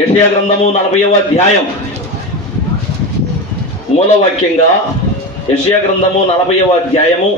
యెషయా గ్రంథము 40వ అధ్యాయం మూలవాక్యంగా యెషయా గ్రంథము 40వ అధ్యాయము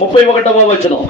31వ వచనం,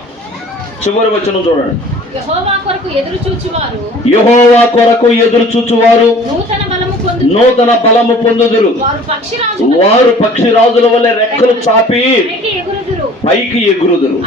చివరి వచనం చూడండి. యెహోవా కొరకు ఎదురు చూచువారు నూతన బలము పొందుదురు. వారు పక్షిరాజుల వలె రెక్కలు చాపి పైకి ఎగురుదురు.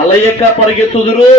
అలయక పరిగెత్తుదురు,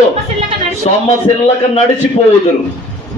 సొమ్మసిల్లక నడిచిపోవుదురు.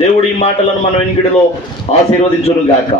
దేవుడు ఈ మాటలను మన వెనుకడిలో ఆశీర్వదించును గాక.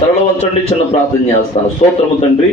తలలో వంచండి, చిన్న ప్రార్థన చేస్తాను. స్తోత్రము తండ్రి,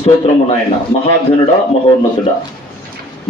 స్తోత్రము నాయన. మహాఘనుడా, మహోన్నతుడా,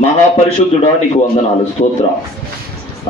మహాపరిశుద్ధుడా, నీకు వందనాలు, స్తోత్ర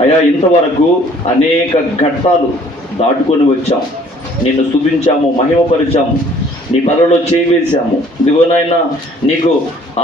అయా. ఇంతవరకు అనేక ఘట్టాలు దాటుకొని వచ్చాం, నిన్ను స్తుతించాము, మహిమపరిచాము, నీ బలలో చేవేశాము. ఇదిగో నాయన, నీకు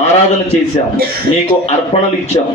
ఆరాధన చేశాము, నీకు అర్పణలు ఇచ్చాము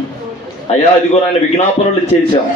అయా. ఇదిగో నాయన, విజ్ఞాపనలు చేశాము.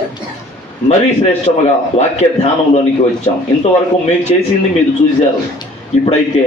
మరీ శ్రేష్టముగా వాక్య ధ్యానంలోనికి వచ్చాం. ఇంతవరకు మీరు చేసింది మీరు చూశారు. ఇప్పుడైతే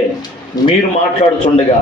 మీరు మాట్లాడుచుండగా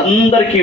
అందరికీ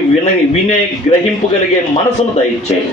వినే గ్రహింపగలిగే మనసును దయచేయి.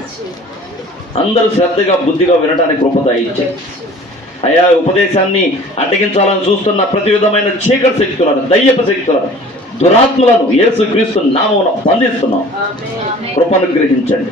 అందరూ శ్రద్ధగా బుద్ధిగా వినడానికి కృప దయచేయి అయా. ఉపదేశాన్ని అడ్డగించాలని చూస్తున్న ప్రతి విధమైన చీకటి శక్తులను, దయ్యపు శక్తులను, దురాత్మలను యేసుక్రీస్తు నామమున బంధిస్తున్నాం. కృపను గ్రహించండి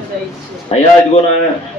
అయ్యా. ఇదిగో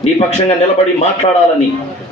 నీ పక్షంగా నిలబడి మాట్లాడాలని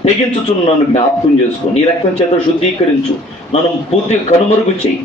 తెగించుచున్నాను, జ్ఞాపకం చేసుకో. నీ రక్తం చేత శుద్ధీకరించు, నన్ను పూర్తిగా కనుమరుగు చేయి.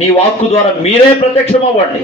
నీ వాక్కు ద్వారా మీరే ప్రత్యక్షమవ్వండి.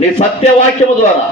నీ సత్యవాక్యము ద్వారా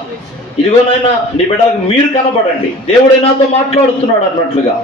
ఇదిగోనైనా నీ బిడ్డలకు మీరు కనబడండి. దేవుడే నాతో మాట్లాడుతున్నాడు అన్నట్లుగా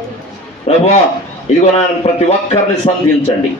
ప్రభువా, ఇదిగో నాయన, ప్రతి ఒక్కరిని సంధించండి.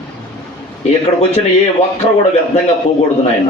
ఎక్కడికి వచ్చిన ఏ ఒక్కరు కూడా వ్యర్థంగా పోకూడదు నాయన.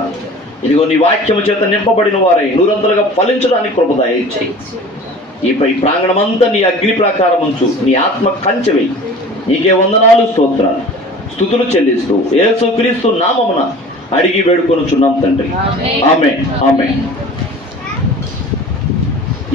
ఇదిగో నీ వాక్యము చేత నింపబడిన వారై నూరంతలుగా ఫలించడానికి కృప దయచేయి. ఈ ప్రాంగణమంతా నీ అగ్ని ప్రాకారం ఉంచు, నీ ఆత్మ కంచె వేయి. నీకే వందనాలు, స్తోత్రాలు, స్తుతులు చెల్లిస్తూ యేసుక్రీస్తు నామమున అడిగి వేడుకొనుచున్నాం తండ్రి, ఆమేన్, ఆమేన్.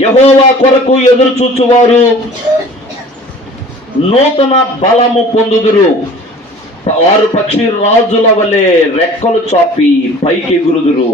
యెహోవా కొరకు ఎదురు చూచువారు నూతన బలము పొందుదురు. వారు పక్షి రాజుల వలె రెక్కలు చాపి పైకి ఎగురుదురు.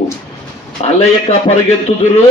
అలయక పరిగెత్తుదురు,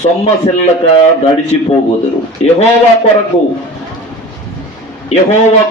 సొమ్మసిల్లక నడిచిపోవుదురు. యెహోవా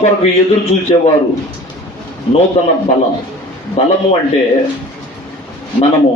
కొరకు ఎదురు చూచేవారు నూతన బలము అంటే మనము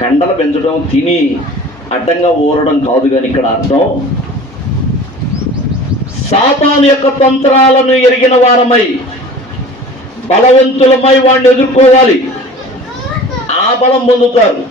కండలు పెంచడం, తిని అడ్డంగా ఊరడం కాదు. కానీ ఇక్కడ అర్థం సాతాను యొక్క తంత్రాలను ఎరిగిన వారమై బలవంతులమై వాడిని ఎదుర్కోవాలి. ఆ బలం పొందుతారు.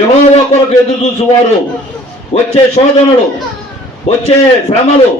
యెహోవా కొరకు ఎదురు చూసేవారు వచ్చే శోధనలు, వచ్చే శ్రమలు,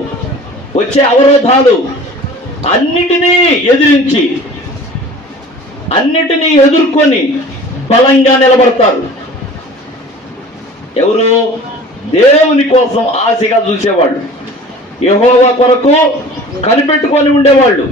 వచ్చే అవరోధాలు అన్నిటినీ ఎదిరించి, అన్నిటినీ ఎదుర్కొని బలంగా నిలబడతారు. ఎవరు? దేవుని కోసం ఆశగా చూసేవాళ్ళు, యెహోవా కొరకు కనిపెట్టుకొని ఉండేవాళ్ళు,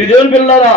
ఈ దేవుని పిల్లలారా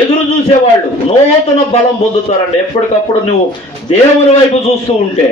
ఎదురు చూసేవాళ్ళు నూతన బలం పొందుతారండి. ఎప్పటికప్పుడు నువ్వు దేవుని వైపు చూస్తూ ఉంటే,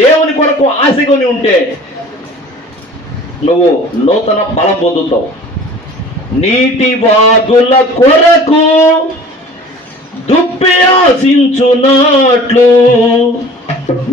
దేవుని కొరకు ఆశకొని ఉంటే నువ్వు నూతన బలం పొందుతావు. నీటి వాగుల కొరకు దుప్పి ఆశించున్నట్లు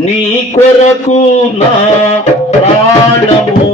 నీ కొరకు నా ప్రాణము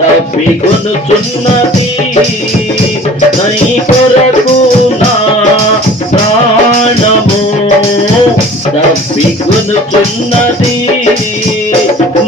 తప్పికొనుచున్నది. నీ కొరకు నా ప్రాణము తప్పికొనుచున్నది.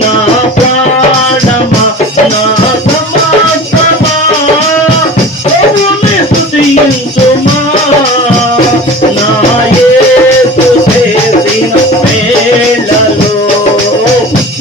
నా ప్రాణమా, నా సమస్తమా ప్రభువుని స్తుతించుమా. నా యేసు చేసిన మేలలో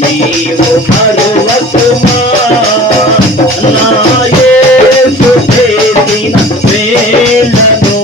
నీవు మరువకుమా. నా యేసు చేసిన మేలను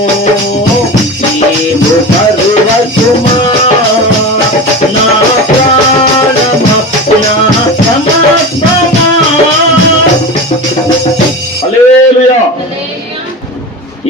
నీవు మరువకుమా. నా ప్రాణమా, నా సమస్తమా. హల్లెలూయా.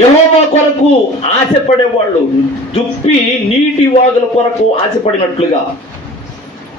యెహోవా కొరకు ఆశపడేవాళ్ళు దుప్పి నీటి వాగుల కొరకు ఆశపడినట్లుగా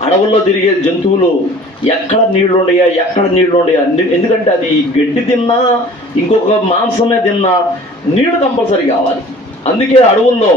అడవుల్లో తిరిగే జంతువులు ఎక్కడ నీళ్లు ఉండయా, ఎక్కడ నీళ్లు ఉండయా. ఎందుకంటే అది గడ్డి తిన్నా, ఇంకొక మాంసమే తిన్నా నీళ్లు కంపల్సరీ కావాలి. అందుకే అడవుల్లో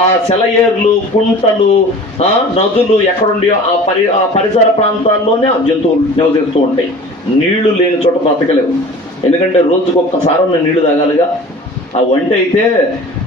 ఆ సెలయేర్లు, కుంటలు, నదులు ఎక్కడుండయో ఆ పరిసర ప్రాంతాల్లోనే ఆ జంతువులు నివసిస్తూ ఉంటాయి. నీళ్లు లేని చోట బ్రతకలేవు. ఎందుకంటే రోజుకు ఒక్కసారి నీళ్లు తాగాలిగా. ఆ ఒంటె అయితే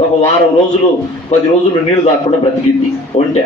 ఒక వారం రోజులు 10 రోజులు నీళ్లు తాగకుండా బ్రతికిద్ది ఒంటె.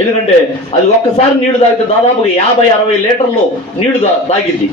ఎందుకంటే అది ఒక్కసారి నీళ్లు తాగితే దాదాపుగా 50-60 లీటర్లు నీళ్లు తాగిద్ది.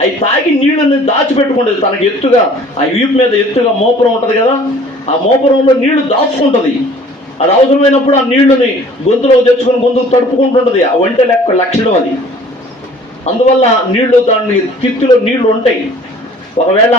అవి తాగి నీళ్ళని దాచిపెట్టుకుంటుంది. తనకి ఎత్తుగా ఆ వీపు మీద ఎత్తుగా మోపురం ఉంటుంది కదా, ఆ మోపురంలో నీళ్లు దాచుకుంటుంది. అది అవసరమైనప్పుడు ఆ నీళ్లని గొంతులోకి తెచ్చుకొని గొంతుకు తడుపుకుంటుంటుంది. ఆ ఒంటె లక్షణం అది. అందువల్ల నీళ్లు, దాని తిత్తులో నీళ్లు ఉంటాయి. ఒకవేళ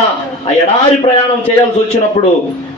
ఆ ఎడారి ప్రయాణం చేయాల్సి వచ్చినప్పుడు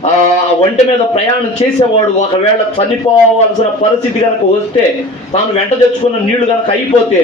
ఆ ఒంటె మీద ప్రయాణం చేసేవాడు ఒకవేళ చనిపోవాల్సిన పరిస్థితి కనుక వస్తే, తాను వెంట తెచ్చుకున్న నీళ్లు కనుక అయిపోతే,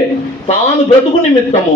తాను బ్రతుకు నిమిత్తము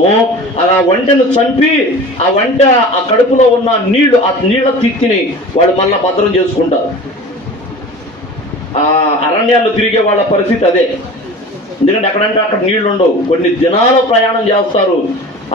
ఆ ఒంటెను చంపి ఆ ఒంటె ఆ కడుపులో ఉన్న నీళ్లు, ఆ నీళ్ల తిత్తిని వాళ్ళు మళ్ళా భద్రం చేసుకుంటారు. ఆ అరణ్యాల్లో తిరిగే వాళ్ళ పరిస్థితి అదే. ఎందుకంటే ఎక్కడంటే అక్కడ నీళ్లు ఉండవు. కొన్ని దినాల ప్రయాణం చేస్తారు.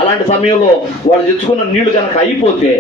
అలాంటి సమయంలో వాళ్ళు తెచ్చుకున్న నీళ్లు కనుక అయిపోతే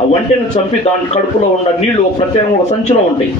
ఆ ఒంటెను చంపి దాని కడుపులో ఉన్న నీళ్లు ప్రత్యేకంగా ఒక సంచిలో ఉంటాయి.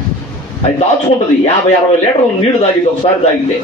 అది దాచుకుంటుంది. 50-60 లీటర్లు నీళ్లు తాగింది ఒకసారి తాగితే.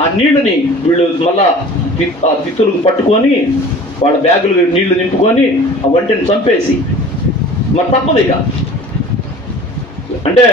ఆ నీళ్ళని వీళ్ళు మళ్ళా ఆ తిత్తులకు పట్టుకొని వాళ్ళ బ్యాగులు నీళ్లు నింపుకొని ఆ ఒంటెను చంపేసి, మరి తప్పదు ఇక. అంటే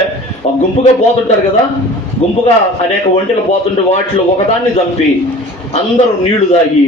గుంపుగా పోతుంటారు కదా, గుంపుగా అనేక ఒంటెలు పోతుంటే వాటిలో ఒకదాన్ని చంపి అందరూ నీళ్లు తాగి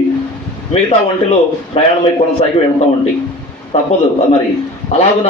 మిగతా ఒంటెలు ప్రయాణమై కొనసాగి వెళ్తూ ఉంటాయి. తప్పదు మరి. అలాగున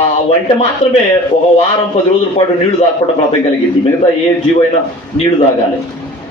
ఆ ఒంటె మాత్రమే ఒక వారం 10 రోజుల పాటు నీళ్లు తాగకుండా బ్రతకగలిగింది. మిగతా ఏ జీవైనా నీళ్లు తాగాలి.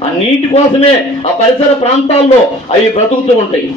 ఆ నీటి కోసమే ఆ పరిసర ప్రాంతాల్లో అవి బ్రతుకుతూ ఉంటాయి.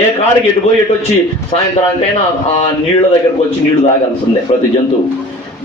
ఏ కాడికి ఎటు పోయి ఎటు వచ్చి సాయంత్రానికైనా ఆ నీళ్ల దగ్గరకు వచ్చి నీళ్లు తాగాల్సిందే ప్రతి జంతువు.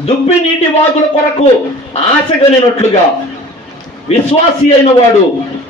దుప్పి నీటి వాగుల కొరకు ఆశగనినట్లుగా విశ్వాసి అయిన వాడు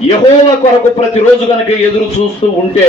యెహోవా కొరకు ప్రతిరోజు కనుక ఎదురు చూస్తూ ఉంటే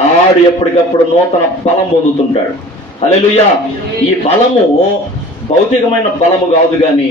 ఆడు ఎప్పటికప్పుడు నూతన బలం పొందుతుంటాడు. హల్లెలూయా. ఈ బలము భౌతికమైన బలము కాదు, కానీ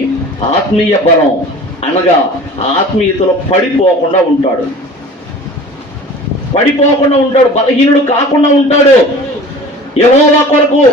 ఆత్మీయ బలం. అనగా ఆత్మీయతలో పడిపోకుండా ఉంటాడు. బలహీనుడు కాకుండా ఉంటాడు. యెహోవా కొరకు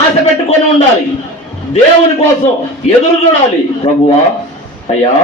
ఆశ పెట్టుకొని ఉండాలి. దేవుని కోసం ఎదురు చూడాలి. ప్రభువా, అయ్యా,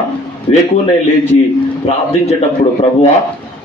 వేకువనే లేచి ప్రార్థించేటప్పుడు, ప్రభువా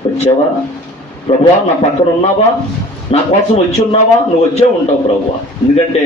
వచ్చావా, ప్రభువా నా పక్కన ఉన్నావా, నా కోసం వచ్చి ఉన్నావా, నువ్వు వచ్చే ఉంటావు ప్రభువా. ఎందుకంటే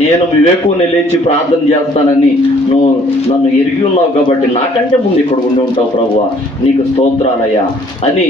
నేను వేకువనే లేచి ప్రార్థన చేస్తానని నువ్వు నన్ను ఎరిగి ఉన్నావు కాబట్టి నాకంటే ముందు ఇక్కడ ఉండి ఉంటావు ప్రభువా, నీకు స్తోత్రాలయ్యా అని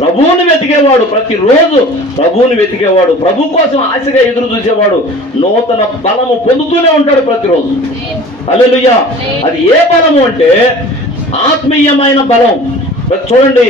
ప్రభువుని వెతికేవాడు, ప్రతిరోజు ప్రభువుని వెతికేవాడు, ప్రభు కోసం ఆశగా ఎదురు చూసేవాడు నూతన బలము పొందుతూనే ఉంటాడు ప్రతిరోజు. హల్లెలూయా. అది ఏ బలము అంటే ఆత్మీయమైన బలం. చూడండి,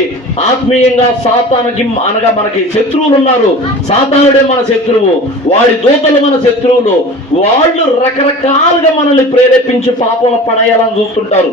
ఆత్మీయంగా సాతానుకి అనగా మనకి శత్రువులు ఉన్నారు. సాతానుడే మన శత్రువు, వాడి దూతలు మన శత్రువులు. వాళ్ళు రకరకాలుగా మనల్ని ప్రేరేపించి పాపంలో పడేయాలని చూస్తుంటారు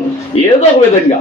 ఏదో ఒక విధంగా.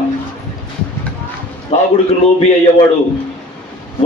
తాగుడికి లోబి అయ్యేవాడు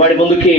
వాడి ముందుకి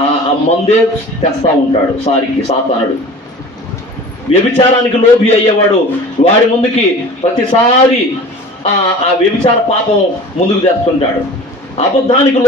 ఆ మందే తెస్తా ఉంటాడు సాతానుడు. వ్యభిచారానికి లోబి అయ్యేవాడు వాడి ముందుకి ప్రతిసారి ఆ వ్యభిచార పాపం ముందుకు తెస్తుంటాడు. అబద్ధానికి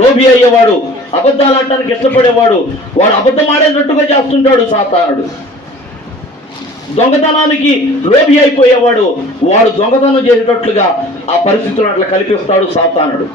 లోబి అయ్యేవాడు, అబద్ధాలు అంటానికి ఇష్టపడేవాడు, వాడు అబద్ధం ఆడేటట్టుగా చేస్తుంటాడు సాతానుడు. దొంగతనానికి లోబి అయిపోయేవాడు, వాడు దొంగతనం చేసేటట్లుగా ఆ పరిస్థితులను అట్లా కల్పిస్తాడు సాతానుడు.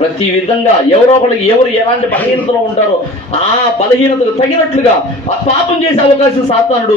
ప్రతి విధంగా ఎవరు ఎలాంటి బలహీనతలో ఉంటారో ఆ బలహీనతకు తగినట్లుగా ఆ పాపం చేసే అవకాశం సాతానుడు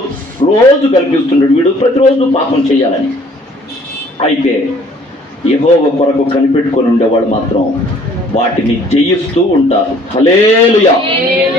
రోజు కల్పిస్తుంటాడు. వీడు ప్రతిరోజు పాపం చేయాలని. అయితే యెహోవా కొరకు కనిపెట్టుకొని ఉండేవాళ్ళు మాత్రం వాటిని జయిస్తూ ఉంటారు. హల్లెలూయా.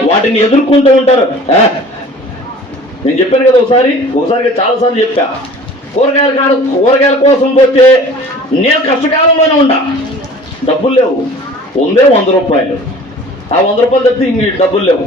వాటిని ఎదుర్కొంటూ ఉంటారు. నేను చెప్పాను కదా ఒకసారి చాలాసార్లు చెప్పా, కూరగాయల కోసం పోతే నేను కష్టకాలంలోనే ఉండా, డబ్బులు లేవు, ఉందే 100 రూపాయలు. ఆ 100 రూపాయలు తప్పితే ఇంక డబ్బులు లేవు.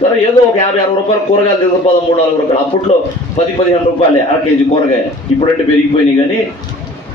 సరే ఏదో ఒక 50-60 రూపాయలు కూరగాయలు తీసుకు 13-14 రూపాయలు. అప్పట్లో 10-15 రూపాయలే అర కేజీ కూరగాయలు. ఇప్పుడంటే పెరిగిపోయినాయి, కానీ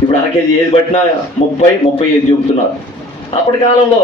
ఇప్పుడు అర కేజీ ఏది పట్టినా 30-35 చెబుతున్నారు. అప్పటి కాలంలో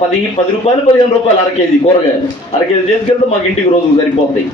10 రూపాయలు 15 రూపాయలు అర కేజీ కూరగాయలు. అర కేజీ తీసుకెళ్తే మాకు ఇంటికి రోజుకు సరిపోతాయి.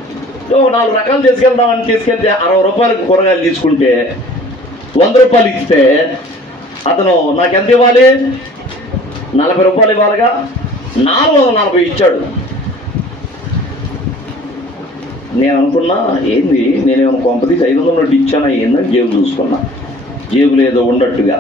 4 రకాలు తీసుకెళ్తే 60 రూపాయలకు కూరగాయలు తీసుకుంటే 100 రూపాయలు ఇస్తే అతను నాకెంత ఇవ్వాలి, 40 రూపాయలు ఇవ్వాలిగా. 440 ఇచ్చాడు. నేను అనుకున్నా ఏంది, నేనేమో కొంపతీసి 500 నోటు ఇచ్చానా ఏందని జేబు చూసుకున్నా. జేబులో ఏదో ఉన్నట్టుగా,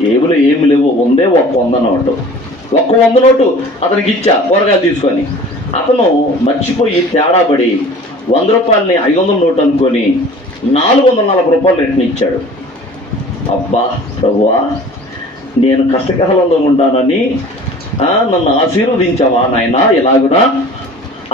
జేబులో ఏమి లేవు, ఉందే ఒక 100 నోటు. ఒక్క 100 నోటు అతనికి ఇచ్చా కూరగాయలు తీసుకొని. అతను మర్చిపోయి తేడా పడి 100 రూపాయలని 500 నోటు అనుకొని 440 రూపాయలు రిటర్న్ ఇచ్చాడు. అబ్బా ప్రభువా, నేను కష్టకాలంలో ఉంటానని నన్ను ఆశీర్వదించావా నాయనా ఎలాగునా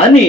అని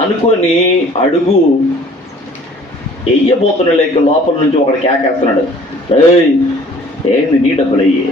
అనుకొని అడుగు వెయ్యబోతున్న లేక లోపల నుంచి ఒకడు కేకేస్తున్నాడు, ఏయ్ ఏంది నీ డబ్బులు అయ్యి,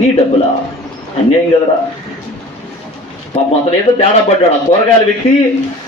నీ డబ్బులా, అన్యాయం కదరా. పాపం అతను ఏదో తేడా పడ్డాడు, ఆ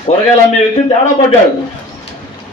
కూరగాయలు అమ్మే వ్యక్తి తేడా పడ్డాడు.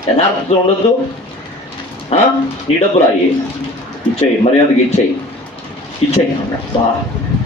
యథార్థత ఉండొద్దు. నీ డబ్బులు అయ్యి ఇచ్చేయి, మర్యాదకి ఇచ్చేయి అన్నాడు. బా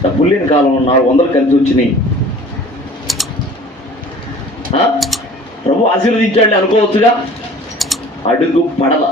డబ్బులు లేని కాలం 400 కలిసి వచ్చినాయి. ప్రభు ఆశీర్వదించాడు అనుకోవచ్చుగా. అడుగు పడల.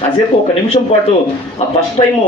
కాసేపు ఒక నిమిషం పాటు ఆ ఫస్ట్ టైము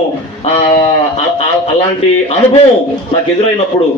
అలాంటి అనుభవం నాకు ఎదురైనప్పుడు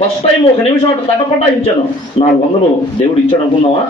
ఫస్ట్ టైం ఒక నిమిషం అటు తటపటాయించాను. 400 దేవుడు ఇచ్చాడు అనుకుందామా?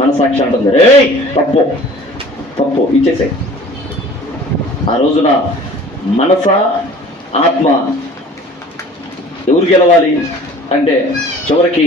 మనసాక్షి అంటుంది, ఏయ్ తప్పు ఇచ్చేసాయి. ఆ రోజున మనస ఆత్మ ఎవరు గెలవాలి అంటే చివరికి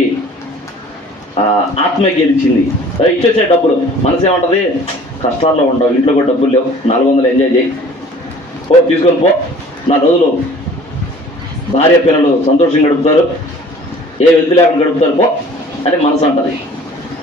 ఆత్మ గెలిచింది. ఇచ్చేసే డబ్బులు. మనసు ఏమంటుంది, కష్టాల్లో ఉండవు, ఇంట్లో కూడా డబ్బులు లేవు, 400 ఎంజాయ్ చేయి, తీసుకొని పో, 4 రోజులు భార్య పిల్లలు సంతోషంగా గడుపుతారు, ఏ వెళ్తు లేకుండా గడుపుతారు పో అని మనసు అంటది.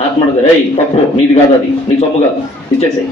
ఆత్మ అంటది, రేయ్ తప్పు, నీది కాదు, అది నీ సొమ్ము కాదు, ఇచ్చేసాయి.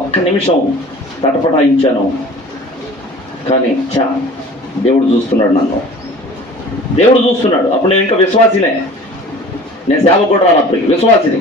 ఒక్క నిమిషం తటపటాయించాను, కానీ దేవుడు చూస్తున్నాడు నన్ను, దేవుడు చూస్తున్నాడు. అప్పుడు నేను ఇంకా విశ్వాసినే, నేను సేవ కూడా రానప్పటికి విశ్వాసిని.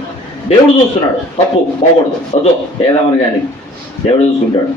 దేవుడు చూస్తున్నాడు, తప్పు పోకూడదు, వద్దు ఏదేమని కానీ దేవుడు చూసుకుంటాడు.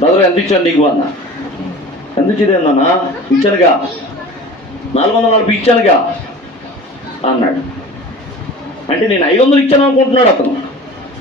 బ్రదర్ ఎంత ఇచ్చాను నీకు అన్న, ఎంత ఇచ్చేదేందన్నా, ఇచ్చానుగా 440 ఇచ్చానుగా అన్నాడు. అంటే నేను 500 ఇచ్చాను అనుకుంటున్నాడు అతను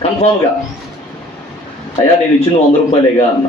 కన్ఫామ్గా. అయ్యా నేను ఇచ్చింది 100 రూపాయలేగా అన్న.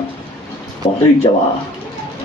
100 ఇచ్చావా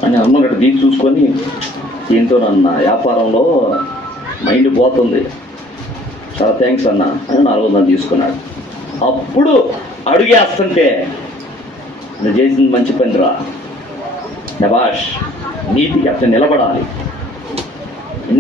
అని అమ్మగట్టు తీసి చూసుకొని, దీంతో నన్న వ్యాపారంలో మైండ్ పోతుంది, చాలా థ్యాంక్స్ అన్న అని 400 తీసుకున్నాడు. అప్పుడు అడుగేస్తుంటే, నువ్వు చేసింది మంచి పనిరా, శభాష్, నీతికి అట్లా నిలబడాలి,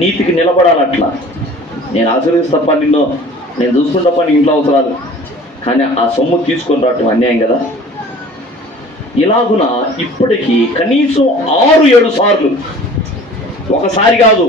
నీతికి నిలబడాలి. అట్లా నేను ఆశీర్వదిస్తప్ప నిన్ను, నేను చూసుకుంటప్ప నీ ఇంట్లో అవసరాలు, కానీ ఆ సొమ్ము తీసుకొని రావటం అన్యాయం కదా. ఇలాగున ఇప్పటికీ కనీసం 6-7 సార్లు, ఒకసారి కాదు,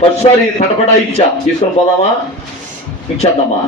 ఫస్ట్సారి తటపటా ఇచ్చా, తీసుకొని పోదామా ఇచ్చేద్దామా,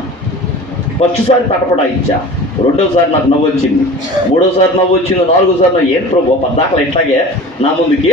ఫస్ట్సారి తటపటా ఇచ్చా, రెండోసారి నాకు నవ్వు వచ్చింది, మూడోసారి నవ్వు వచ్చింది, నాలుగోసారి నవ్వు, ఏం ప్రభు పద్దాకలు ఎట్లాగే నా ముందుకి,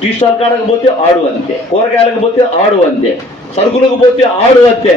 టీ స్టాల్ కాడకు పోతే ఆడు అంతే, కూరగాయలకు పోతే ఆడు అంతే, సరుకులకు పోతే ఆడు అంతే.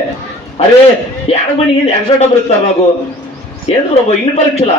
అరే ఏడమని ఎక్స్ట్రా డబ్బులు ఇస్తారు నాకు, ఏంది ప్రభు ఇన్ని పరీక్షలా?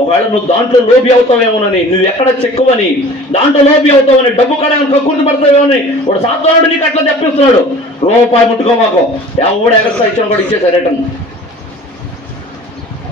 ఒకవేళ నువ్వు దాంట్లో లోబి అవుతావేమోనని, నువ్వు ఎక్కడ చెక్కువని దాంట్లో లోబి అవుతావని, డబ్బు కడ కక్కుర్తి పడతావేమోని వాడు సాధారణ నీకు అట్లా తెప్పిస్తున్నాడు. రూపాయి ముట్టుకోమాకో, ఎవడు ఎగస్ట్రా ఇచ్చిన కూడా ఇచ్చేసారు రిటర్న్.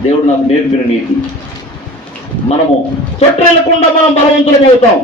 దేవుడు నాకు నేర్పిన నీతి. మనము తొట్టెళ్ళకుండా మనం బలవంతులం అవుతాం.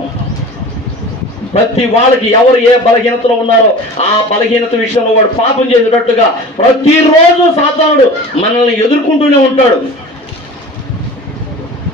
ప్రతి వాళ్ళకి ఎవరు ఏ బలహీనతలో ఉన్నారో ఆ బలహీనత విషయంలో వాడు పాపం చేసేటట్టుగా ప్రతిరోజు సాతానుడు మనల్ని ఎదుర్కొంటూనే ఉంటాడు.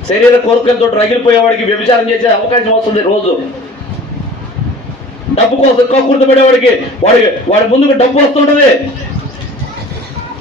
శరీర కోరికలతో రగిలిపోయేవాడికి వ్యభిచారం చేసే అవకాశం వస్తుంది రోజు. డబ్బు కోసం కక్కుర్తి పడేవాడికి వాడి ముందుకు డబ్బు వస్తుంటది.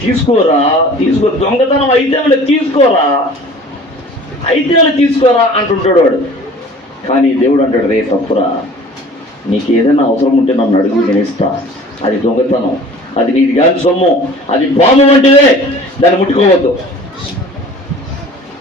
తీసుకోరా, దొంగతనం అయితే తీసుకోరా అంటుంటాడు వాడు. కానీ దేవుడు అంటాడు, రే తప్పురా, నీకు ఏదైనా అవసరం ఉంటే నన్ను అడుగు, నేను ఇస్తా. అది దొంగతనం, అది నీది కాని సొమ్ము, అది బాంబు వంటిదే, దాన్ని ముట్టుకోవద్దు.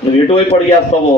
నువ్వు ఎటువైపు అడిగేస్తావో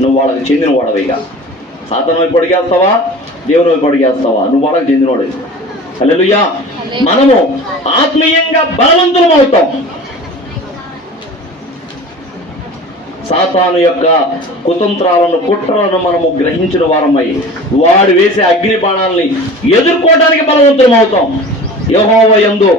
నువ్వు వాళ్ళకి చెందిన వాడవిగా. సాతాను వైపు అడిగేస్తావా, దేవుని వైపు అడిగేస్తావా, నువ్వు వాళ్ళకి చెందినవాడు. హల్లెలూయా. మనము ఆత్మీయంగా బలవంతులం అవుతాం. సాతాను యొక్క కుతంత్రాలను, కుట్రలను మనము గ్రహించిన వారమై వాడు వేసే అగ్ని బాణాలని ఎదుర్కోవడానికి బలవంతులం అవుతాం. యెహోవా యందు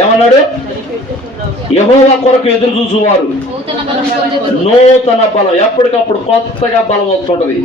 ఏమన్నాడు? యెహోవా కొరకు ఎదురు చూసేవారు నూతన బలం, ఎప్పటికప్పుడు కొత్తగా బలం వస్తుంటది,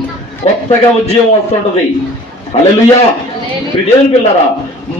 కొత్తగా ఉద్యమం వస్తుంటది. హల్లెలూయా. దేవుని పిల్లరా,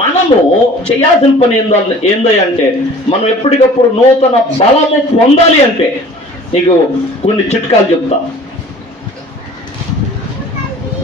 మనము చేయాల్సిన పని ఏంది అంటే, మనం ఎప్పటికప్పుడు నూతన బలము పొందాలి అంటే నీకు కొన్ని చిట్కాలు చెప్తా.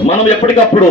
మనం ఎప్పటికప్పుడు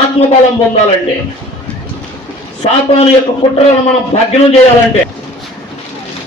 ఆత్మబలం పొందాలంటే, సాతాను యొక్క కుట్రలను మనం భగ్నం చేయాలంటే,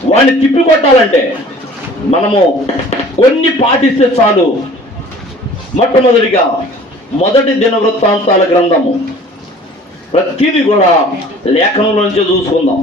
వాడిని తిప్పికొట్టాలంటే మనము కొన్ని పాటిస్తే చాలు. మొట్టమొదటిగా మొదటి దినవృత్తాంతాల గ్రంథము, ప్రతిదీ కూడా లేఖనంలోంచి చూసుకుందాం.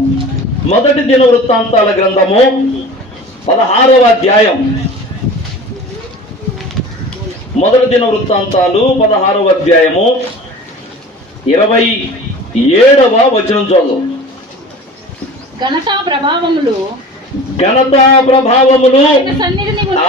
మొదటి దినవృత్తాంతాల గ్రంథము 16వ అధ్యాయం. మొదటి దినవృత్తాంతాలు 16వ అధ్యాయము 27వ వచనం చదువు. ఘనతా ప్రభావములు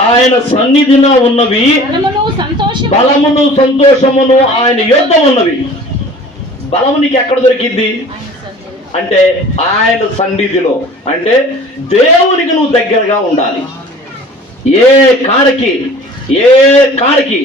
ఆయన సన్నిధిన ఉన్నవి, బలమును సంతోషమును ఆయన యొద్ద ఉన్నవి. బలము నీకు ఎక్కడ దొరికింది అంటే ఆయన సన్నిధిలో. అంటే దేవునికి నువ్వు దగ్గరగా ఉండాలి. ఏ కాడికి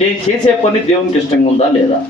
నేను చేసే పని దేవునికి ఇష్టంగా ఉందా లేదా,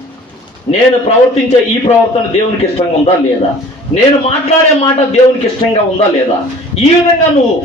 నేను ప్రవర్తించే ఈ ప్రవర్తన దేవునికి ఇష్టంగా ఉందా లేదా, నేను మాట్లాడే మాట దేవునికి ఇష్టంగా ఉందా లేదా, ఈ విధంగా నువ్వు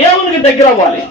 దేవునికి దగ్గర అవ్వాలి.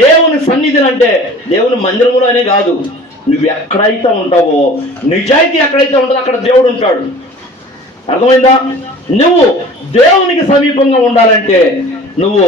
దేవుని సన్నిధిని అంటే దేవుని మందిరములోనే కాదు, నువ్వు ఎక్కడైతే ఉంటావో, నిజాయితీ ఎక్కడైతే ఉంటుందో అక్కడ దేవుడు ఉంటాడు. అర్థమైందా? నువ్వు దేవునికి సమీపంగా ఉండాలంటే నువ్వు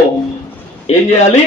ఏం చేయాలి?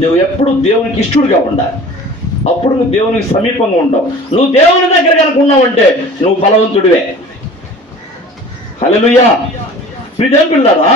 నువ్వు ఎప్పుడు దేవునికి ఇష్టడుగా ఉండాలి. అప్పుడు నువ్వు దేవునికి సమీపంగా ఉంటావు. నువ్వు దేవుని దగ్గర కనుక ఉన్నావంటే నువ్వు బలవంతుడివే. హల్లెలూయా. ప్రియమైన పిల్లరా,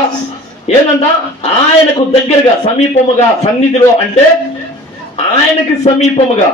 ఏంటంట ఆయనకు దగ్గరగా, సమీపముగా, సన్నిధిలో అంటే ఆయనకి సమీపముగా.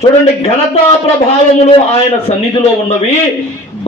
చూడండి, ఘనతా ప్రభావములు ఆయన సన్నిధిలో ఉన్నవి,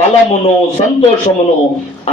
బలమును సంతోషమును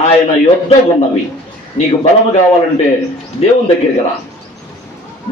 ఆయన యొద్ద ఉన్నవి. నీకు బలము కావాలంటే దేవుని దగ్గరికి రా,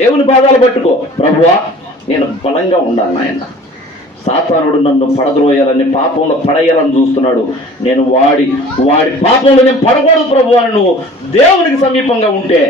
దేవుని పాదాలు పట్టుకో. ప్రభువా, నేను బలంగా ఉండాలి నాయన. సాతానుడు నన్ను పడద్రోయాలని, పాపంలో పడేయాలని చూస్తున్నాడు. నేను వాడి పాపంలో నేను పడకూడదు ప్రభు అని నువ్వు దేవునికి సమీపంగా ఉంటే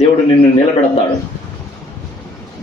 దేవుడు నిన్ను నిలబెడతాడు.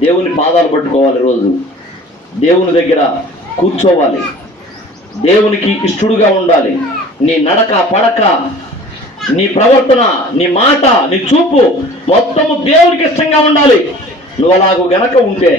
దేవుని పాదాలు పట్టుకోవాలి, రోజు దేవుని దగ్గర కూర్చోవాలి, దేవునికి ఇష్టడుగా ఉండాలి. నీ నడక పడక, నీ ప్రవర్తన, నీ మాట, నీ చూపు మొత్తము దేవునికి ఇష్టంగా ఉండాలి. నువ్వు అలాగూ గనక ఉంటే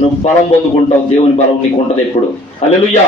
నువ్వు బలం పొందుకుంటావు. దేవుని బలం నీకు ఉంటుంది ఎప్పుడు. హల్లెలూయా.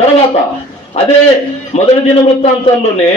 తర్వాత అదే మొదటి దిన వృత్తాంతాల్లోనే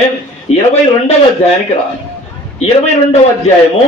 22వ అధ్యాయానికి రా. 22వ అధ్యాయము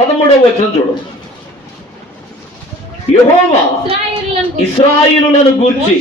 13వ వచనం చూడు. యెహోవా ఇశ్రాయేలులను గూర్చి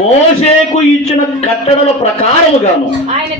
మోషేకు ఇచ్చిన కట్టడల ప్రకారముగాను ఆయన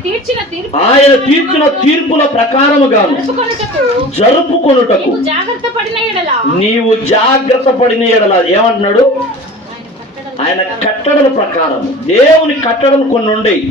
తీర్చిన తీర్పుల ప్రకారముగాను జరుపుకొనుటకు నీవు జాగ్రత్త పడిన ఎడల. ఏమంటున్నాడు? ఆయన కట్టడల ప్రకారం. దేవుని కట్టడలు కొన్ని ఉండేవి.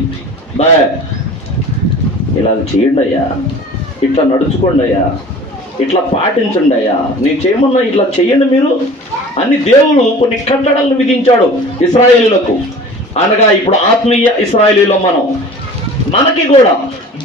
ఇలా చేయండి అయ్యా, ఇట్లా నడుచుకోండి అయ్యా, ఇట్లా పాటించండి అయ్యా, నేను చేయమన్నా ఇట్లా చెయ్యండి మీరు అని దేవుడు కొన్ని కట్టడలను విధించాడు ఇశ్రాయేలీయులకు. అనగా ఇప్పుడు ఆత్మీయ ఇశ్రాయేలీయులు మనకి కూడా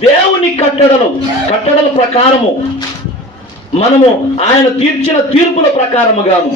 దేవుని కట్టడల ప్రకారము మనము ఆయన తీర్చిన తీర్పుల ప్రకారముగాను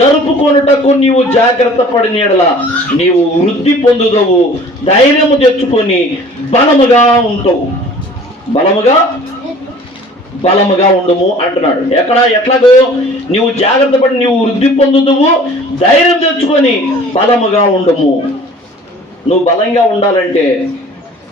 జరుపుకొనుటకు నీవు జాగ్రత్త పడిన యెడల నీవు వృద్ధి పొందుదవు, ధైర్యము తెచ్చుకొని బలముగా ఉంటావు. బలముగా ఉండుము అంటున్నాడు. ఎట్లాగో నీవు జాగ్రత్త పడి నీవు వృద్ధి పొందుదువు, ధైర్యం తెచ్చుకొని బలముగా ఉండుము. నువ్వు బలంగా ఉండాలంటే,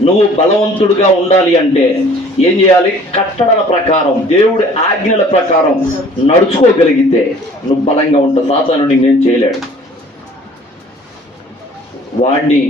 నువ్వు బలవంతుడుగా ఉండాలి అంటే ఏం చేయాలి? కట్టడల ప్రకారం, దేవుడి ఆజ్ఞల ప్రకారం నడుచుకోగలిగితే నువ్వు బలంగా ఉంటావు. సాతాను నీకేం చేయలేడు. వాడిని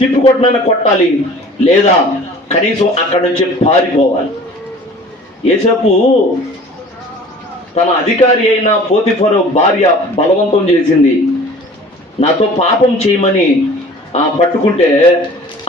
తిప్పికొట్టనైనా కొట్టాలి, లేదా కనీసం అక్కడి నుంచి పారిపోవాలి. యేసేపు తన అధికారి అయిన పోతిఫరు భార్య బలవంతం చేసింది, నాతో పాపం చేయమని పట్టుకుంటే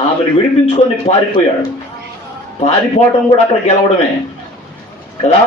ఆమెను విడిపించుకొని పారిపోయాడు. పారిపోవటం కూడా అక్కడ గెలవడమే కదా.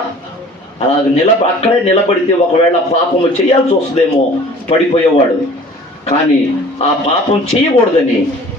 అలాగ అక్కడే నిలబడితే ఒకవేళ పాపము చేయాల్సి వస్తుందేమో పడిపోయేవాడు. కానీ ఆ పాపం చేయకూడదని,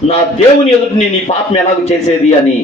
నా దేవుని ఎదుట నేను ఈ పాపం ఎలాగ చేసేది అని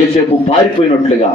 యేసేపు పారిపోయినట్లుగా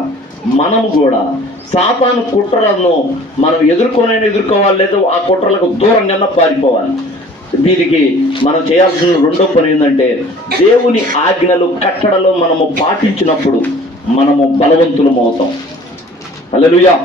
మనము కూడా సాతాను కుట్రలను మనం ఎదుర్కోవాలి, లేదా ఆ కుట్రలకు దూరంగా పారిపోవాలి. దీనికి మనం చేయాల్సిన రెండో పని ఏంటంటే, దేవుని ఆజ్ఞలు కట్టడలు మనము పాటించినప్పుడు మనము బలవంతులం అవుతాం. హల్లెలూయా.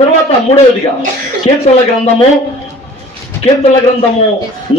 తర్వాత మూడవదిగా కీర్తనల గ్రంథము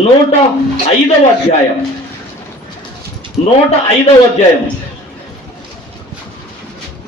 105వ అధ్యాయం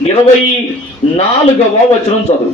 24వ వచనం చదువు.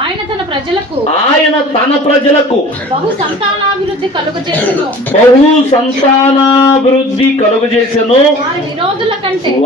ఆయన తన ప్రజలకు బహు సంతానాభివృద్ధి కలుగజేసెను.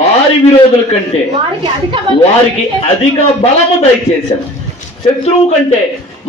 వారి విరోధుల కంటే వారికి అధిక బలము దయచేశాను. శత్రువు కంటే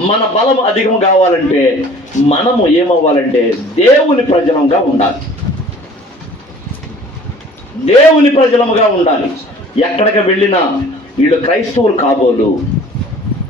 మన బలం అధికం కావాలంటే మనము ఏమవ్వాలంటే దేవుని ప్రజలంగా ఉండాలి. దేవుని ప్రజలముగా ఉండాలి. ఎక్కడికి వెళ్ళినా వీళ్ళు క్రైస్తవులు కాబోలు,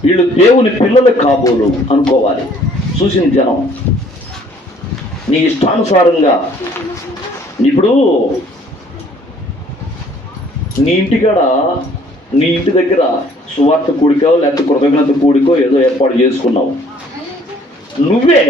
వీళ్ళు దేవుని పిల్లలు కాబోలు అనుకోవాలి. చూసిన జనం నీ ఇష్టానుసారంగా, ఇప్పుడు నీ ఇంటి దగ్గర సువార్త కూడికో లేకపోతే కృతజ్ఞత కూడికో ఏదో ఏర్పాటు చేసుకున్నావు. నువ్వే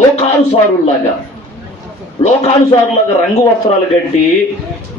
లోకానుసారులాగా రంగు వస్త్రాలు కట్టి,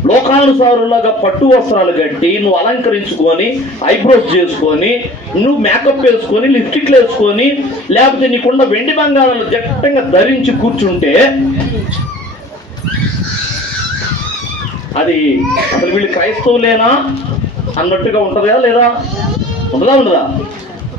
లోకానుసారులాగా పట్టు వస్త్రాలు కట్టి, నువ్వు అలంకరించుకొని, ఐబ్రోస్ చేసుకొని, నువ్వు మేకప్ వేసుకొని, లిప్స్టిక్లు వేసుకొని, లేకపోతే నీకున్న వెండి బంగారాలు జట్టంగా ధరించి కూర్చుంటే అది అసలు వీళ్ళు క్రైస్తవులేనా అన్నట్టుగా ఉంటుందా లేదా? ఉండదా?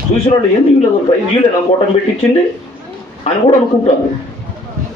చూసిన వాళ్ళు ఏంది వీళ్ళేనా కూటమి పెట్టించింది అని కూడా అనుకుంటారు.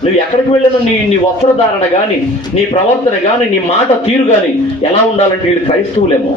నువ్వు ఎక్కడికి వెళ్ళినా నీ వస్త్రధారణ కానీ, నీ ప్రవర్తన కానీ, నీ మాట తీరు కానీ ఎలా ఉండాలంటే వీళ్ళు క్రైస్తవులేమో.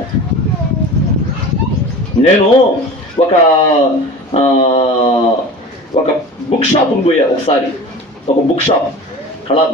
నేను ఒక బుక్ షాప్కి పోయా ఒకసారి. ఒక బుక్ షాప్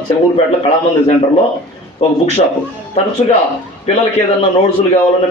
చెరువులపేటలో కళామంది సెంటర్లో ఒక బుక్ షాప్. తరచుగా పిల్లలకి ఏదన్నా నోట్సులు కావాలన్నా,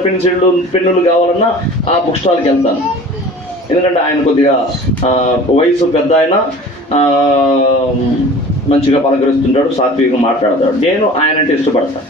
పెన్నులు కావాలన్నా ఆ బుక్ స్టాల్కి వెళ్తాను. ఎందుకంటే ఆయన కొద్దిగా వయసు పెద్ద, ఆయన మంచిగా పలకరిస్తుంటాడు, సాత్వికంగా మాట్లాడతాడు. నేను ఆయన అంటే ఇష్టపడతాను.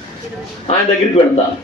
ఆయన దగ్గరికి వెళ్తాను.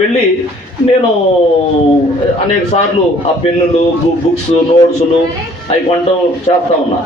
వెళ్ళి నేను అనేక సార్లు ఆ పెన్నులు, బుక్స్, నోట్సులు అవి కొనడం చేస్తా ఉన్నా.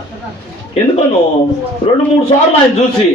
ఎందుకనో 2-3 సార్లు ఆయన చూసి,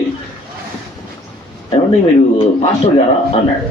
ఏమండి మీరు పాస్టర్ గారా అన్నాడు.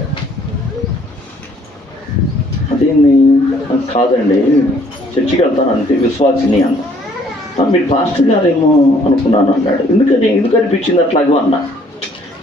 అదేంటి? కాదండి, చర్చికి వెళ్తాను అంతే, విశ్వాసిని అన్న. మీరు పాస్టర్ గారేమో అనుకున్నాను అన్నాడు. ఎందుకు అనిపించింది అట్లాగో అన్నా.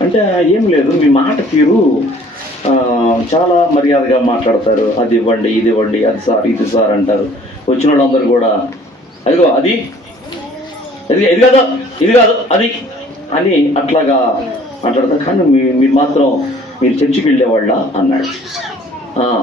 అంటే ఏం లేదు, మీ మాట తీరు చాలా మర్యాదగా మాట్లాడతారు. అది ఇవ్వండి, ఇది ఇవ్వండి, అది సార్, ఇది సార్ అంటారు. వచ్చిన వాళ్ళందరూ కూడా అదిగో అది కాదు, ఇది కాదు, అది అని అట్లాగా మాట్లాడతారు. కానీ మీరు చర్చికి వెళ్ళేవాళ్ళ అన్నాడు.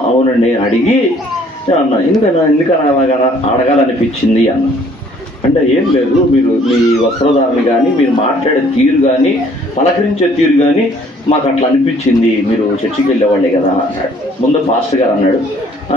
అవునండి అడిగి అన్నా. ఎందుకని అలాగా అడగాలనిపించింది అన్న. అంటే ఏం లేదు, మీరు మీ వస్త్రధారణ కానీ, మీరు మాట్లాడే తీరు కానీ, పలకరించే తీరు కానీ మాకు అట్లా అనిపించింది, మీరు చర్చికి వెళ్ళేవాళ్ళే కదా అన్నాడు. ముందు పాస్టర్ గారు అన్నాడు.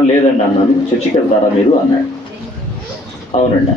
లేదండి అన్నాను. చర్చికి వెళ్తారా మీరు అన్నాడు. అవునండి.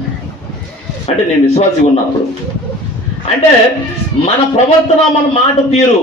అంటే నేను విశ్వాసి ఉన్నప్పుడు, అంటే మన ప్రవర్తన, మన మాట తీరు,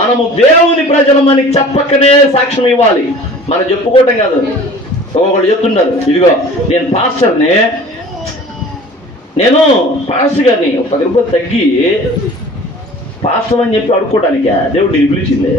మనము దేవుని ప్రజలమని చెప్పకనే సాక్ష్యం ఇవ్వాలి. మనం చెప్పుకోవటం కాదు. ఒకళ్ళు చెప్తున్నారు, ఇదిగో నేను పాస్టర్ గారిని 10 రూపాయలు తగ్గి పాస్టర్ అని చెప్పి అడుక్కోవటానికి దేవుడు నేను పిలిచింది.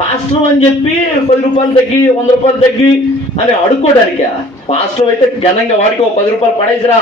పాస్టర్ అని చెప్పి 10 రూపాయలు తగ్గి, 100 రూపాయలు తగ్గి అని అడుక్కోవడానికా? పాస్టర్ అయితే ఘనంగా వాడికి 10 రూపాయలు పడేసిరా.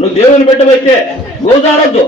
నువ్వు దేవుని బిడ్డవైతే గోజాడొద్దు.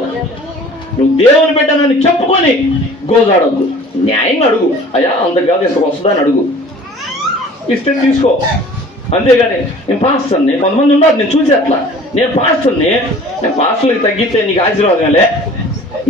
నువ్వు దేవుని బిడ్డనని చెప్పుకొని గోజాడొద్దు. న్యాయంగా అడుగు, అయ్యా అంతకు కాదు ఇంతకు వస్తుందని అడుగు, ఇస్తే తీసుకో. అంతేగాని నేను పాస్టర్ని, కొంతమంది ఉన్నారు నేను చూసి అట్లా, నేను పాస్టర్కి తగ్గితే నీకు ఆశీర్వాదంలే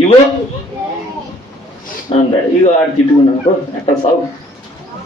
ఇవో అంటాడు. ఇగో ఆడి తిట్టుకున్నాను, ఎట్లా సాగు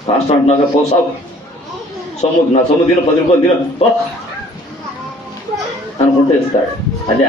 పాస్టర్ అంటున్నాగా, పో సాగు, నా సొమ్ము తిన, 10 రూపాయలు తిన పో అనుకుంటూ ఇస్తాడు. అదే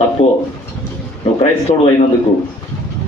తప్పు. నువ్వు క్రైస్తవుడు అయినందుకు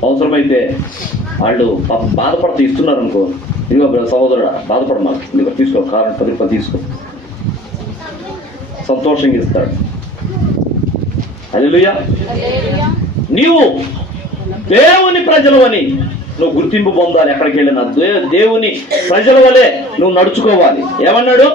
అవసరమైతే వాళ్ళు బాధపడితే ఇస్తున్నారు అనుకో, ఇదిగో సహోదరుడా బాధపడమాకు, ఇదిగో తీసుకో, కారణం 10 రూపాయలు తీసుకో, సంతోషంగా ఇస్తాడు. హల్లెలూయా. నీవు దేవుని ప్రజలు అని నువ్వు గుర్తింపు పొందాలి. ఎక్కడికి వెళ్ళినా దేవుని ప్రజల వలె నువ్వు నడుచుకోవాలి. ఏమన్నాడు?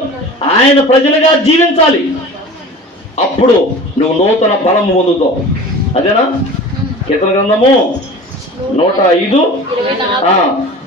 ఆయన ప్రజలుగా జీవించాలి. అప్పుడు నువ్వు నూతన బలం పొందుతావు. అదేనా? కీర్తన గ్రంథము 105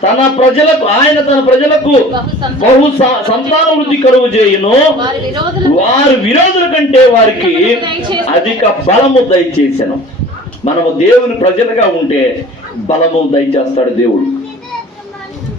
తన ప్రజలకు ఆయన తన ప్రజలకు బహు సంతాన వృద్ధి కలుగు చేయును, వారి విరోధుల కంటే వారికి అధిక బలము దయచేసెను. మనము దేవుని ప్రజలుగా ఉంటే బలము దయచేస్తాడు దేవుడు.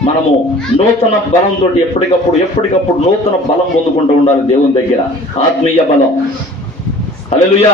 మనము నూతన బలంతో ఎప్పటికప్పుడు నూతన బలం పొందుకుంటూ ఉండాలి దేవుని దగ్గర. ఆత్మీయ బలం. హల్లెలూయా.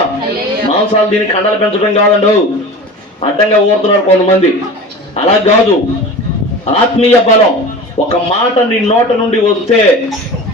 మాంసాలు దీనికి కండలు పెంచడం కాదండు, అడ్డంగా ఊరుతున్నారు కొంతమంది. అలా కాదు. ఆత్మీయ బలం. ఒక మాట నీ నోట నుండి వస్తే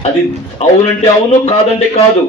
అది అవునంటే అవును, కాదంటే కాదు.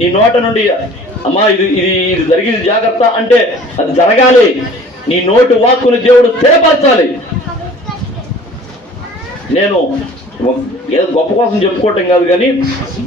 నీ నోట నుండి అమ్మా ఇది ఇది ఇది జరిగింది జాగ్రత్త అంటే అది జరగాలి. నీ నోటి వాక్కుని దేవుడు స్థిరపరచాలి. నేను ఏదో గొప్ప కోసం చెప్పుకోవటం కాదు, కానీ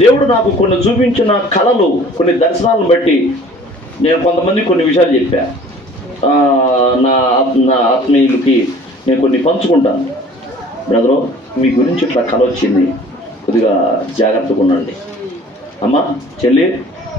దేవుడు నాకు కొన్ని చూపించిన కళలు, కొన్ని దర్శనాలను బట్టి నేను కొంతమంది కొన్ని విషయాలు చెప్పా. నా ఆత్మీయులకి నేను కొన్ని పంచుకుంటాను. బ్రదరు, మీ గురించి ఇట్లా కళ వచ్చింది, కొద్దిగా జాగ్రత్తగా ఉండండి. అమ్మా చెల్లి,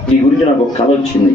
నీ గురించి నాకు ఒక కళ వచ్చింది,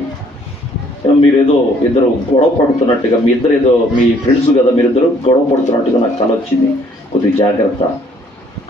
మీరేదో ఇద్దరు గొడవ పడుతున్నట్టుగా, మీ ఇద్దరు ఏదో మీ ఫ్రెండ్స్ కదా, మీరిద్దరు గొడవ పడుతున్నట్టుగా నాకు కళ వచ్చింది, కొద్దిగా జాగ్రత్త,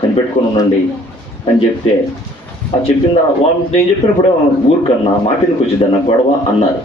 కనిపెట్టుకొని ఉండండి అని చెప్తే, ఆ చెప్పిన నేను చెప్పినప్పుడే ఊరికన్నా మాట ఎందుకు వచ్చింది అన్న గొడవ అన్నారు.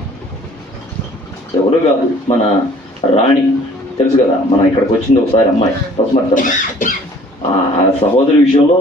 ఎవరు కాదు, మన రాణి తెలుసు కదా, మన ఇక్కడికి వచ్చింది ఒకసారి అమ్మాయి, పసుమర్తి అమ్మాయి. ఆ సహోదరి విషయంలో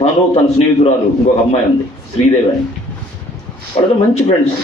తను తన స్నేహితురాలు ఇంకొక అమ్మాయి ఉంది, శ్రీదేవి అని. వాళ్ళతో మంచి ఫ్రెండ్స్,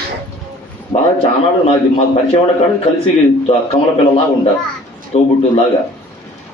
బాగా చానాడు మాకు పరిచయం ఉండే కానీ కలిసి కమల పిల్లలాగా ఉంటారు, తోబుట్టులాగా.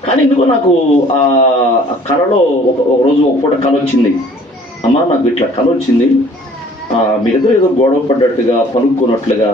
కానీ ఎందుకో నాకు ఆ కళలో ఒక రోజు ఒక పూట కళ వచ్చింది. అమ్మ నాకు ఇట్లా కళ వచ్చింది, మీరిద్దరు ఏదో గొడవ పడ్డట్టుగా, పలుక్కున్నట్లుగా,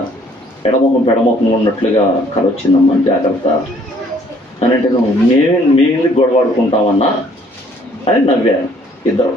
పెడమొఖం ఉన్నట్లుగా కళ వచ్చిందమ్మా, జాగ్రత్త అని. అంటే మేమెందుకు గొడవ ఆడుకుంటామన్నా అని నవ్వారు ఇద్దరు.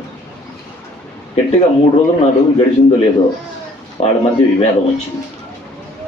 గట్టిగా 3 రోజులు 4 రోజులు గడిచిందో లేదో వాళ్ళ మధ్య విభేదం వచ్చింది.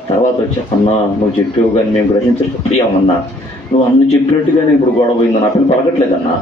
తర్వాత వచ్చి, అన్నా నువ్వు చెప్పేవు కానీ మేము గ్రహించలేమన్నా, నువ్వు అన్ని చెప్పినట్టుగానే ఇప్పుడు గొడవ పోయింది, నా పిల్లలు పలకట్లేదన్నా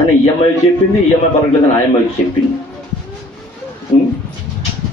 అని ఈఎంఐ చెప్పింది. ఈఎంఐ పలకట్లేదని ఆయమ్మ చెప్పింది.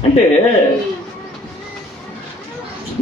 అంటే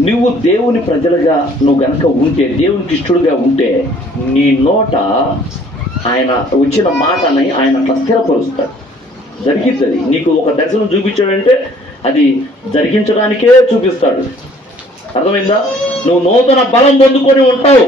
నువ్వు దేవుని ప్రజలుగా నువ్వు గనక ఉంటే, దేవునికి ఇష్టడుగా ఉంటే, నీ నోట ఆయన వచ్చిన మాటని ఆయన అట్లా స్థిరపరుస్తాడు. జరిగిద్ది. నీకు ఒక దర్శనం చూపించాడంటే అది జరిగించడానికే చూపిస్తాడు. అర్థమైందా? నువ్వు నూతన బలం పొందుకొని ఉంటావు.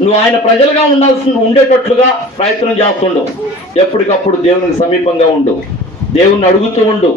నువ్వు ఆయన ప్రజలుగా ఉండేటట్లుగా ప్రయత్నం చేస్తుండవు. ఎప్పటికప్పుడు దేవునికి సమీపంగా ఉండు, దేవుణ్ణి అడుగుతూ ఉండు,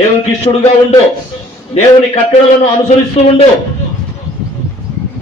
దేవునికి ఇష్టడుగా ఉండు, దేవుని కట్టడలను అనుసరిస్తూ ఉండు.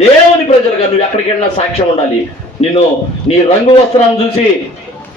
దేవుని ప్రజలుగా నువ్వు ఎక్కడికి వెళ్ళినా సాక్ష్యం ఉండాలి. నిన్ను నీ రంగు వస్త్రాన్ని చూసి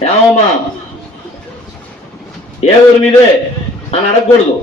ఏమమ్మా ఏ ఊరి మీదే అని అడగకూడదు.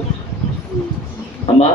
అమ్మా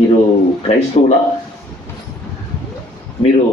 మీరు క్రైస్తవులా, మీరు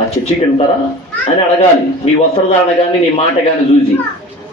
ఆ చర్చికి వెళ్తారా అని అడగాలి. నీ వస్త్రధారణ కానీ నీ మాట కానీ చూసి.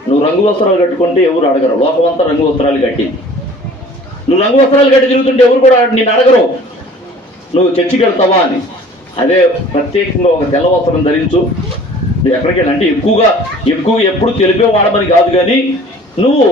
నువ్వు రంగు వస్త్రాలు కట్టుకుంటే ఎవరు అడగరు. లోకమంతా రంగు వస్త్రాలు కట్టింది. నువ్వు రంగు వస్త్రాలు కట్టి తిరుగుతుంటే ఎవరు కూడా నేను అడగరు నువ్వు చర్చికి వెళ్తావా అని. అదే ప్రత్యేకంగా ఒక తెల్ల వస్త్రం ధరించు. నువ్వు ఎక్కడికి వెళ్ళి అంటే ఎక్కువ ఎప్పుడు తెలిపే వాడమని కాదు, కానీ నువ్వు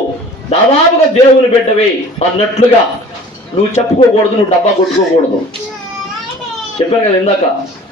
దాదాపుగా దేవుని బిడ్డవే అన్నట్లుగా నువ్వు చెప్పుకోకూడదు, నువ్వు డబ్బా కొట్టుకోకూడదు. చెప్పాను కదా ఇందాక,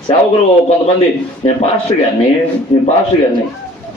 సేవకులు కొంతమంది నేను పాస్టర్ గారిని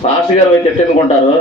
పాస్టర్ గారు అయితే ఎట్టెందుకుంటారు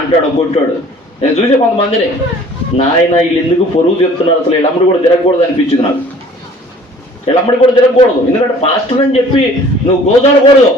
అంటాడు, కొట్టాడు. నేను చూసే కొంతమందిని, నాయన వీళ్ళు ఎందుకు పొరుగు చెప్తున్నారు, అసలు వీళ్ళమ్మడి కూడా తిరగకూడదు అనిపించింది నాకు. వీళ్ళమ్మడి కూడా తిరగకూడదు, ఎందుకంటే పాస్టర్ అని చెప్పి నువ్వు గోదాడకూడదు.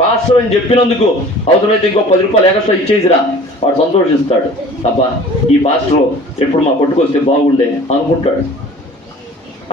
పాస్టర్ అని చెప్పినందుకు అవసరమైతే ఇంకో 10 రూపాయలు ఎక్స్ట్రా ఇచ్చేసిరా, వాడు సంతోషిస్తాడు. అబ్బా ఈ పాస్టర్ ఎప్పుడు మా కొట్టుకొస్తే బాగుండే అనుకుంటాడు.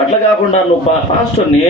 అట్లా కాకుండా నువ్వు పాస్టర్ని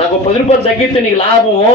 నాకు 10 రూపాయలు తగ్గితే నీకు లాభము,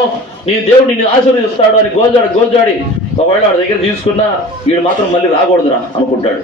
నీ దేవుడు నిన్ను ఆశీర్వదిస్తాడు అని గోజాడి ఒకవేళ వాడి దగ్గర తీసుకున్నా వీడు మాత్రం మళ్ళీ రాకూడదురా అనుకుంటాడు.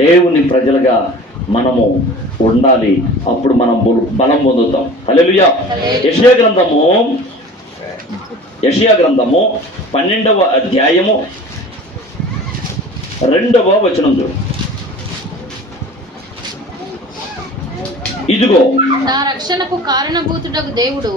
దేవుని ప్రజలుగా మనము ఉండాలి, అప్పుడు మనం బలం పొందుతాం. హల్లెలూయా. యెషయా గ్రంథము 12వ అధ్యాయము 2వ వచనం చూడు. ఇదిగో నా రక్షణకు కారణభూతుడగు దేవుడు,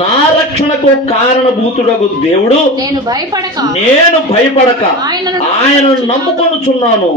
నా రక్షణకు కారణభూతుడగు దేవుడు, నేను భయపడక ఆయనను నమ్ముకొనుచున్నాను.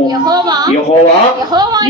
యెహోవా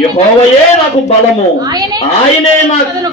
యెహోవాయే నాకు బలము, ఆయనే నాకు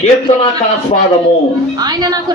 కీర్తనాస్పదము, ఆయన నాకు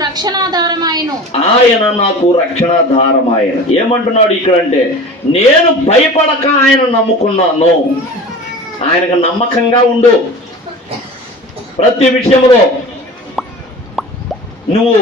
రక్షణాధారమాయను. ఏమంటున్నాడు ఇక్కడ అంటే, నేను భయపడక ఆయన నమ్ముకున్నాను. ఆయనకు నమ్మకంగా ఉండు. ప్రతి విషయంలో నువ్వు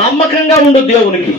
నమ్మకంగా ఉండు. దేవునికి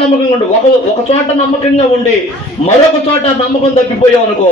నమ్మకంగా ఉండు. ఒక చోట నమ్మకంగా ఉండి మరొక చోట నమ్మకం తప్పిపోయావు అనుకో,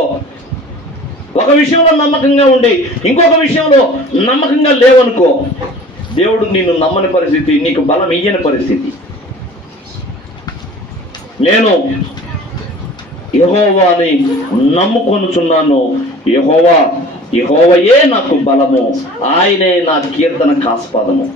ఒక విషయంలో నమ్మకంగా ఉండి ఇంకొక విషయంలో నమ్మకంగా లేవనుకో, దేవుడు నిన్ను నమ్మని పరిస్థితి, నీకు బలం ఇయ్యని పరిస్థితి. నేను యెహోవాని నమ్ముకొనుచున్నాను. యెహోవాయే నాకు బలము, ఆయనే నా కీర్తనకాస్పదము.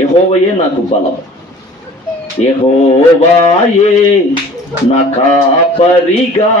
యెహోవాయే నాకు బలము, యెహోవాయే నా కాపరిగా,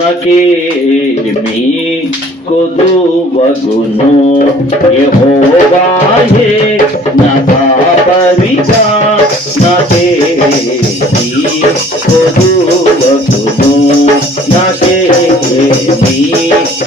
నాకేమీ కొదువగును. యెహోవాయే నా కాపరిగా, నాకేమీ కొదువగును, నాకేమీ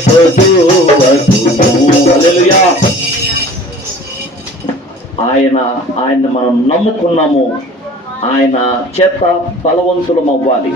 కొదువగును. హల్లెలూయా. ఆయన మనం నమ్ముకున్నాము. ఆయన చేత బలవంతులం అవ్వాలి.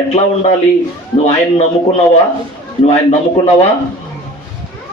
ఎట్లా ఉండాలి? నువ్వు ఆయన నమ్ముకున్నావా?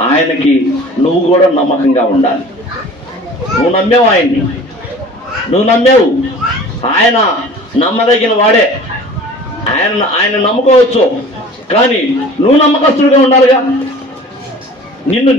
ఆయనకి నువ్వు కూడా నమ్మకంగా ఉండాలి. నువ్వు నమ్మావు ఆయన్ని, ఆయన నమ్మదగిన వాడే. ఆయన నమ్ముకోవచ్చు, కానీ నువ్వు నమ్మకస్తుడిగా ఉండాలిగా.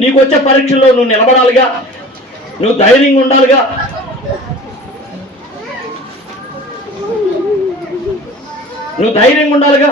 నీకు వచ్చే పరీక్షల్లో నువ్వు నిలబడాలిగా, నువ్వు ధైర్యంగా ఉండాలిగా.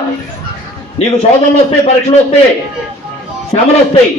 నీకు శోధనలు వస్తాయి, పరీక్షలు వస్తాయి, శ్రమలు వస్తాయి.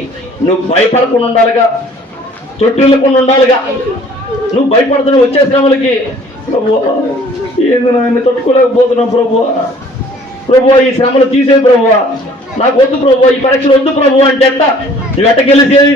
నువ్వు భయపడకుండా ఉండాలిగా, తొట్టిల్లకుండా ఉండాలిగా. నువ్వు భయపడుతున్నావు వచ్చే శ్రమలకి. ప్రభువా, ఏంది నాయన తట్టుకోలేకపోతున్నావు ప్రభువా, ఈ శ్రమలు తీసే ప్రభువా, నాకు వద్దు ప్రభువా, ఈ పరీక్షలు వద్దు ప్రభువా అంటే ఎట్టా? నువ్వు ఎట్ట గెలిచేది?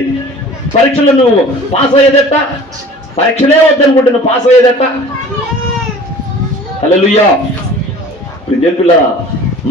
పరీక్షలు నువ్వు పాస్ అయ్యేదెట్ట? పరీక్షలే వద్దనుకుంటే నువ్వు పాస్ అయ్యేదెట్ట? హల్లెలూయా. పిల్లరా,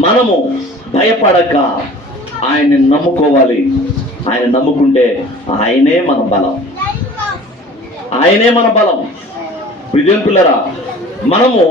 మనము భయపడక ఆయన్ని నమ్ముకోవాలి. ఆయన నమ్ముకుంటే ఆయనే మన బలం. పిల్లరా, మనము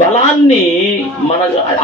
బలాన్ని, మన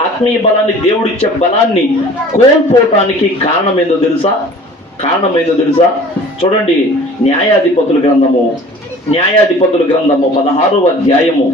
ఆత్మీయ బలాన్ని, దేవుడిచ్చే బలాన్ని కోల్పోవటానికి కారణం ఏందో తెలుసా? చూడండి, న్యాయాధిపతుల గ్రంథము 16వ అధ్యాయము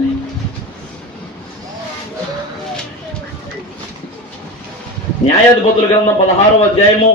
16వ అధ్యాయము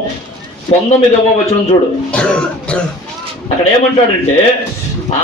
19వ వచనం చూడు. అక్కడ ఏమంటాడంటే,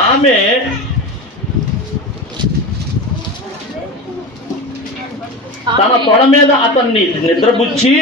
ఆమె తన తొడ మీద అతన్ని నిద్రపుచ్చి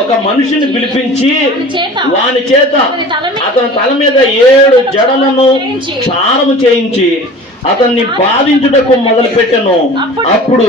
ఒక మనిషిని పిలిపించి వాని చేత అతని తల మీద 7 జడలను క్షారము చేయించి అతన్ని బాధించుటకు మొదలు పెట్టెను. అప్పుడు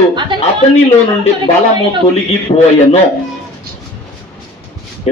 అతనిలో నుండి బలము తొలగిపోయెను.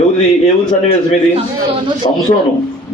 ఎవరి సన్నివేశం ఇది? సంసోను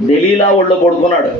దెలీలా ఒళ్ళో పడుకున్నాడు.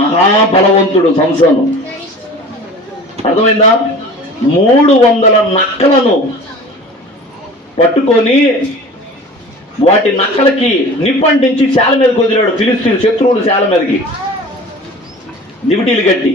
మహాబలవంతుడు సంసోను. అర్థమైందా? 300 నక్కలను పట్టుకొని వాటి నక్కలకి నిప్పంటించి శాల మీదకి వదిలాడు. ఫిలిస్తీన్ శత్రువులు శాల మీదకి దివిటీలు కట్టి,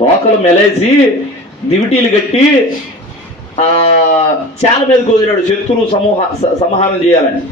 తోకలు మెలేసి దివిటీలు కట్టి శాల మీదకి వదిలాడు శత్రువు సంహారం చేయాలని.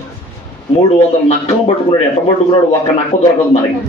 300 నక్కలను పట్టుకున్నాడు. ఎట్ట పట్టుకున్నాడు? ఒక్క నక్క దొరకదు మనకి.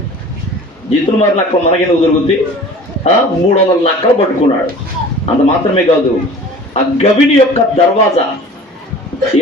జిత్తులు మారి నక్కలు మనకెందుకు దొరుకుతుంది? 300 నక్కలు పట్టుకున్నాడు. అంత మాత్రమే కాదు, ఆ గవిని యొక్క దర్వాజా,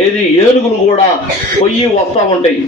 ఏనుగులు కూడా పొయ్యి వస్తూ ఉంటాయి.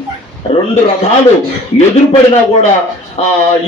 2 రథాలు ఎదురుపడినా కూడా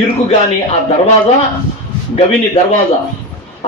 ఇరుకు గాని ఆ దర్వాజా, గవిని దర్వాజా,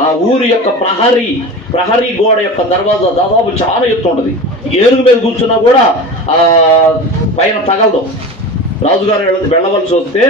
ఆ ఊరి యొక్క ప్రహరీ గోడ యొక్క దర్వాజా దాదాపు చాలా ఎత్తు ఉంటుంది. ఏనుగు మీద కూర్చున్నా కూడా పైన తగలదు. రాజుగారు వెళ్ళవలసి వస్తే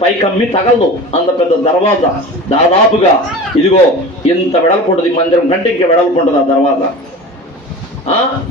పై కమ్మి తగలదు, అంత పెద్ద దర్వాజా. దాదాపుగా ఇదిగో ఇంత వెడల్పు ఉంటుంది, మందిరం కంటే ఇంకా వెడల్పు ఉంటుంది ఆ దర్వాజా.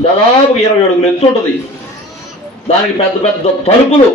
దాదాపుగా 20 అడుగులు ఎత్తు ఉంటుంది. దానికి పెద్ద పెద్ద తలుపులు.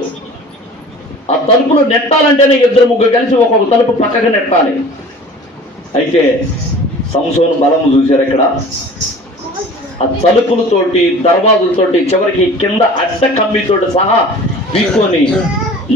ఆ తలుపులు నెట్టాలంటేనే 2-3 కలిసి ఒక్కొక్క తలుపు పక్కగా నెట్టాలి. అయితే సంసోను బలము చూశారు ఇక్కడ. ఆ తలుపులతోటి దర్వాజులతోటి చివరికి కింద అడ్డ కమ్మితోటి సహా వీక్కొని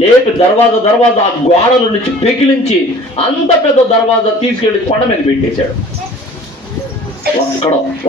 లేపి దర్వాజా ఆ గోడల నుంచి పెకిలించి అంత పెద్ద దర్వాజా తీసుకెళ్లి కొండ మీద పెట్టేశాడు.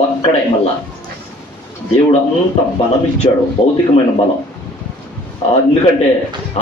ఒక్కడే మళ్ళా దేవుడు అంత బలం ఇచ్చాడు, భౌతికమైన బలం. ఎందుకంటే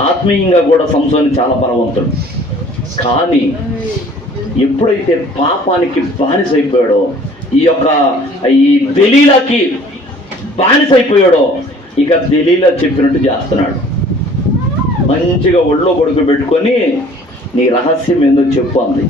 ఆత్మీయంగా కూడా సంసోను చాలా బలవంతుడు. కానీ ఎప్పుడైతే పాపానికి బానిసైపోయాడో, ఈ దెలీలాకి బానిసైపోయాడో, ఇక దెలీలా చెప్పినట్టు చేస్తున్నాడు. మంచిగా ఒళ్ళో పడుకోబెట్టుకొని నీ రహస్యం ఏందో చెప్పు అంది.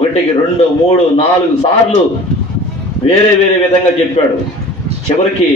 1, 2, 3, 4 సార్లు వేరే వేరే విధంగా చెప్పాడు. చివరికి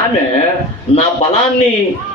ఆమె నా బలాన్ని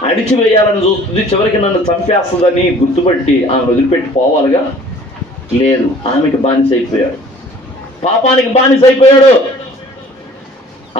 అడిచివేయాలని చూస్తుంది, చివరికి నన్ను చంపేస్తుందని గుర్తుపట్టి ఆమె వదిలిపెట్టి పోవాలిగా. లేదు, ఆమెకి బానిస అయిపోయాడు, పాపానికి బానిస అయిపోయాడు,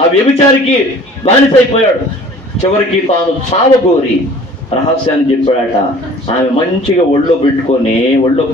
ఆ వ్యభిచారికి బానిస అయిపోయాడు. చివరికి తాను చావగోరి రహస్యాన్ని చెప్పాడట. ఆమె మంచిగా ఒళ్ళో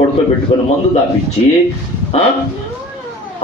పడుకోబెట్టుకొని మందు దాపించి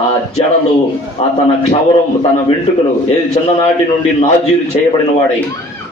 ఆ జడలు, ఆ తన క్షవరం, తన వెంట్రుకలు చిన్ననాటి నుండి నాజీరు చేయబడిన వాడై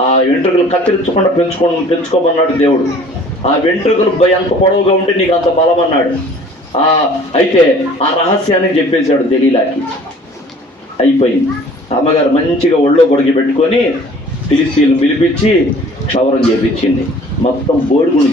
ఆ వెంట్రుకలు కత్తిరించకుండా పెంచుకోమన్నాడు దేవుడు. ఆ వెంట్రుకలు ఎంత పొడవుగా ఉంటే నీకు అంత బలం అన్నాడు. అయితే ఆ రహస్యాన్ని చెప్పేశాడు దెలీలాకి. అయిపోయింది. అమ్మగారు మంచిగా ఒళ్ళో పెట్టుకొని ఫిలిస్తీన్లు పిలిపించి క్షవరం చేపించింది. మొత్తం బోడిగుండు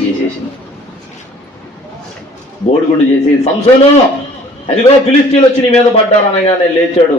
చేసేసి సంసోను అదిగో ఫిలిస్తీన్లు వచ్చి నీ మీద పడ్డారు అనగానే లేచాడు.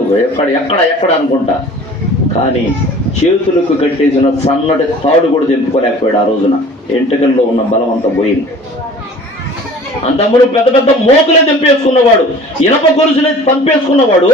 ఎక్కడ అనుకుంటా. కానీ చేతులకు కట్టేసిన సన్నటి తాడు కూడా తెంపుకోలేకపోయాడు. ఆ రోజున ఎంటకల్లో ఉన్న బలం అంతా పోయింది. అంతముడు పెద్ద పెద్ద మోకులే తెంపేసుకున్నవాడు, ఇనప గొలుసులే పంపేసుకున్నవాడు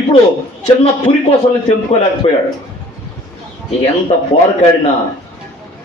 ఇప్పుడు చిన్న పురి కోసల్ని తెంపుకోలేకపోయాడు. ఎంత పోరకాడినా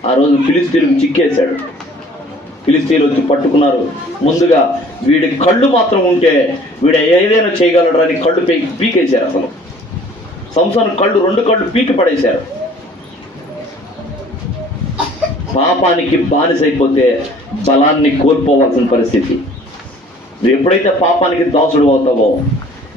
ఆ రోజు ఫిలిస్తీన్లకు చిక్కేశాడు. ఫిలిస్తీన్లు వచ్చి పట్టుకున్నారు. ముందుగా వీడి కళ్ళు మాత్రం ఉంటే వీడు ఏదైనా చేయగలడు అని కళ్ళు పీకేశారు. అసలు సంసోను 2 కళ్ళు పీకి పడేశారు. పాపానికి బానిసైపోతే బలాన్ని కోల్పోవాల్సిన పరిస్థితి. నువ్వు ఎప్పుడైతే పాపానికి దాసుడు అవుతావో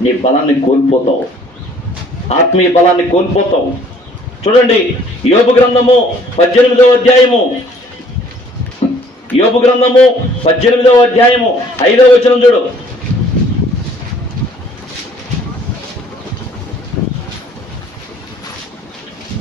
నీ బలాన్ని కోల్పోతావు, ఆత్మీయ బలాన్ని కోల్పోతావు. చూడండి, యోబు గ్రంథము 18వ అధ్యాయము 5వ వచనం చూడు.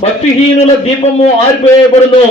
భక్తిహీనుల దీపము ఆరిపోయబడును,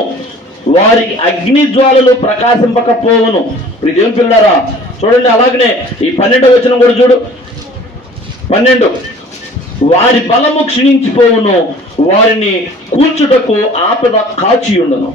వారి అగ్ని జ్వాలలు ప్రకాశింపకపోవును. ఇప్పుడు దేవుని పిల్లారా చూడండి. అలాగనే ఈ 12వ వచనం కూడా చూడు. 12, వారి బలము క్షీణించిపోవును, వారిని కూల్చుటకు ఆపద కాచి ఉండను.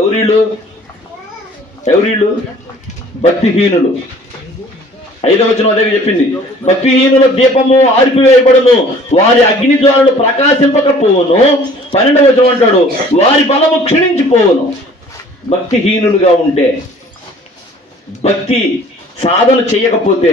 ఎవరీళ్ళు? భక్తిహీనులు. 5వ వచనం అదే చెప్పింది. భక్తిహీనుల దీపము ఆరిపివేయబడును, వారి అగ్ని జ్వాలలు ప్రకాశింపకపోవును. 12వ వచనం అంటాడు వారి బలము క్షీణించిపోవును. భక్తిహీనులుగా ఉంటే, భక్తి సాధన చేయకపోతే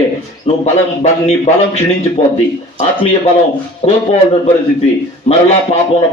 నీ బలం క్షీణించిపోద్ది. ఆత్మీయ బలం కోల్పోవాల్సిన పరిస్థితి, మరలా పాపంలో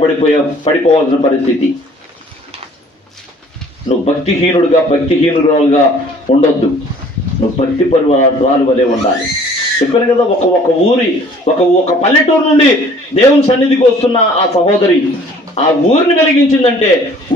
పడిపోవాల్సిన పరిస్థితి. నువ్వు భక్తిహీనురాలుగా ఉండొద్దు. నువ్వు భక్తి పరురాలు వలె ఉండాలి. చెప్పాను కదా, ఒక పల్లెటూరు నుండి దేవుని సన్నిధికి వస్తున్న ఆ సహోదరి ఆ ఊరిని వెలిగించిందంటే,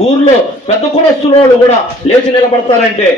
ఊర్లో పెద్ద కులస్తుల వాళ్ళు కూడా లేచి నిలబడతారంటే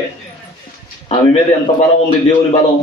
ఆమె మీద ఎంత బలం ఉంది, దేవుని బలం.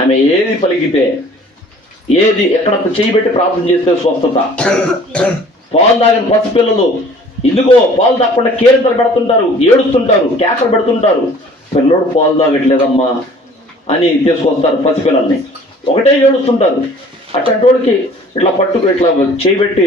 ఆమె ఏది పలికితే, ఎక్కడ చేయబెట్టి ప్రార్థన చేస్తే స్వస్థత. పాలు తాగిన పసిపిల్లలు ఇదిగో పాలు తాగకుండా కేరింతలు పెడుతుంటారు, ఏడుస్తుంటారు, కేకలు పెడుతుంటారు. పిల్లడు పాలు తాగట్లేదమ్మా అని తీసుకొస్తారు పసిపిల్లల్ని, ఒకటే ఏడుస్తుంటారు. అట్లాంటి వాళ్ళకి ఇట్లా చేయబెట్టి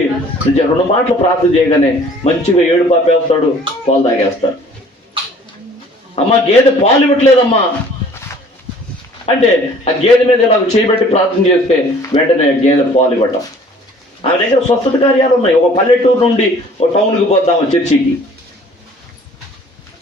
2 మాటలు ప్రార్థన చేయగానే మంచిగా ఏడు పాపేస్తాడు, పాలు తాగేస్తారు. అమ్మ గేదె పాలు ఇవ్వట్లేదమ్మా అంటే ఆ గేదె మీద ఇలా చేయబెట్టి ప్రార్థన చేస్తే వెంటనే గేదె పాలు ఇవ్వటం. ఆమె దగ్గర స్వస్థత కార్యాలు ఉన్నాయి. ఒక పల్లెటూరు నుండి ఒక టౌన్కి పోద్దాము చర్చికి.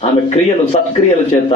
ఆమె క్రియలు సత్క్రియల చేత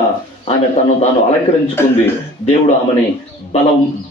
ఆమె తను తాను అలంకరించుకుంది. దేవుడు ఆమెని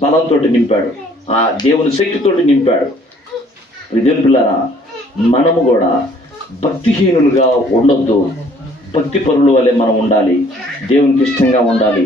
బలంతో నింపాడు, ఆ దేవుని శక్తితోటి నింపాడు. దేవుని పిల్లారా, మనము కూడా భక్తిహీనులుగా ఉండొద్దు. భక్తి పరుల వలె మనం ఉండాలి, దేవునికి ఇష్టంగా ఉండాలి,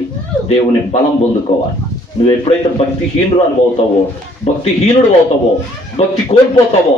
దేవుని బలం పొందుకోవాలి. నువ్వు ఎప్పుడైతే భక్తిహీనురాలు అవుతావో, భక్తిహీనుడు అవుతావో, భక్తి కోల్పోతావో,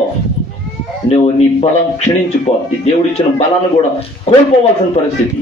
నువ్వు నీ బలం క్షీణించిపోద్ది. దేవుడిచ్చిన బలాన్ని కూడా కోల్పోవాల్సిన పరిస్థితి.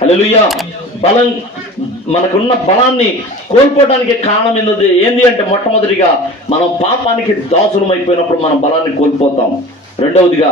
హల్లెలూయా. బలం, మనకున్న బలాన్ని కోల్పోవడానికి కారణం ఏంది అంటే, మొట్టమొదటిగా మనం పాపానికి దాసులం అయిపోయినప్పుడు మన బలాన్ని కోల్పోతాం. రెండవదిగా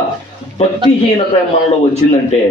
భక్తిహీనత మనలో వచ్చిందంటే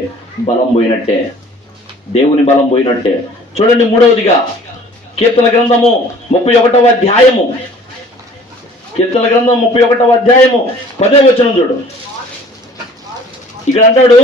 బలం పోయినట్టే, దేవుని బలం పోయినట్టే. చూడండి, మూడవదిగా కీర్తన గ్రంథము 31వ అధ్యాయము, కీర్తన గ్రంథం 31వ అధ్యాయము 10వ వచనం చూడు. ఇక్కడ అంటాడు,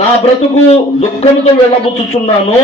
నా బ్రతుకు దుఃఖంతో వెళ్ళబుచ్చుచున్నాను,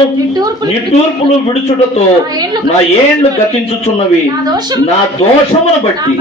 నిట్టూర్పులు విడుచుటతో నా ఏండ్లు గతించుచున్నవి, నా దోషమును బట్టి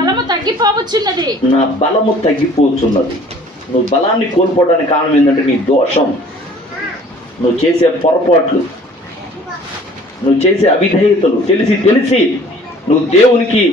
నా బలము తగ్గిపోతున్నది. నువ్వు బలాన్ని కోల్పోవడానికి కారణం ఏంటంటే నీ దోషం, నువ్వు చేసే పొరపాట్లు, నువ్వు చేసే అవిధేయతలు, తెలిసి నువ్వు దేవునికి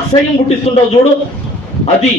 అసహ్యం పుట్టిస్తుంటావు చూడు, అది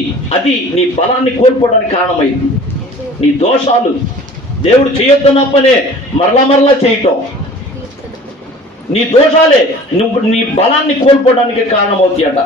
నీ బలాన్ని కోల్పోవడానికి కారణమైంది. నీ దోషాలు, దేవుడు చేయొద్దన్న పనే మరలా చేయటం, నీ దోషాలే నీ బలాన్ని కోల్పోవడానికి కారణమవుతాయట.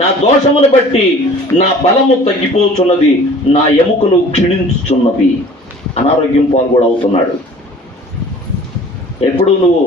నా దోషమును బట్టి నా బలము తగ్గిపోతున్నది, నా ఎముకలు క్షీణించుచున్నవి. అనారోగ్యం పాలు కూడా అవుతున్నాడు. ఎప్పుడు నువ్వు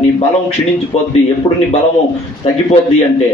నీ బలం క్షీణించిపోద్ది, ఎప్పుడు నీ బలము తగ్గిపోద్ది అంటే,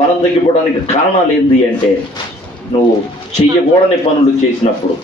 బలం తగ్గిపోవడానికి కారణాలు ఏంటి అంటే, నువ్వు చెయ్యకూడని పనులు చేసినప్పుడు,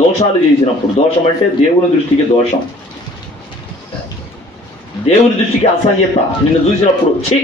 దోషాలు చేసినప్పుడు. దోషం అంటే దేవుని దృష్టికి దోషం, దేవుని దృష్టికి అసహ్యత. నిన్ను చూసినప్పుడు ఛీ,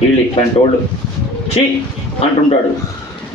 వీళ్ళు ఇట్లాంటి వాళ్ళు ఛీ అంటుంటాడు,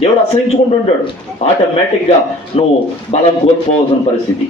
దేవుడు అసహించుకుంటుంటాడు. ఆటోమేటిక్గా నువ్వు బలం కోల్పోవాల్సిన పరిస్థితి.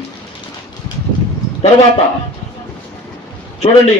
తర్వాత చూడండి,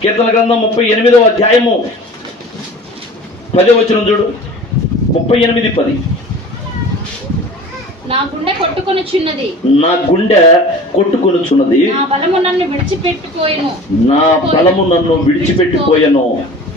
కీర్తన గ్రంథం 38వ అధ్యాయము 10వ వచనం చూడు. 38:10. నా గుండె కొట్టుకొనుచున్నది, నా గుండె కొట్టుకొనుచున్నది, నా బలము నన్ను విడిచిపెట్టిపోయెను, నా బలము నన్ను విడిచిపెట్టిపోయెను,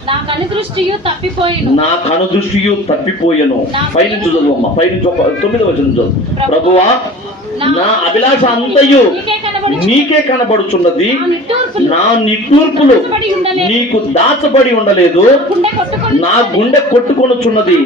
నా కనుదృష్టియు తప్పిపోయెను, నా కనుదృష్టియు తప్పిపోయెను. పైనుంచి చదువమ్మా, పైనుంచి 9వ వచనం చదువు. ప్రభువా, నా అభిలాష అంతయు నీకే కనబడుచున్నది, నా నిట్టూర్పులు నీకు దాచబడి ఉండలేదు, నా గుండె కొట్టుకొనుచున్నది,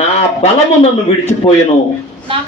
నా బలము నన్ను విడిచిపోయెను, నా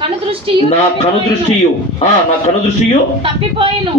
కనుదృష్టియు తప్పిపోయాను.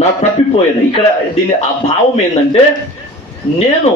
ఇక్కడ దీని ఆ భావం ఏంటంటే, నేను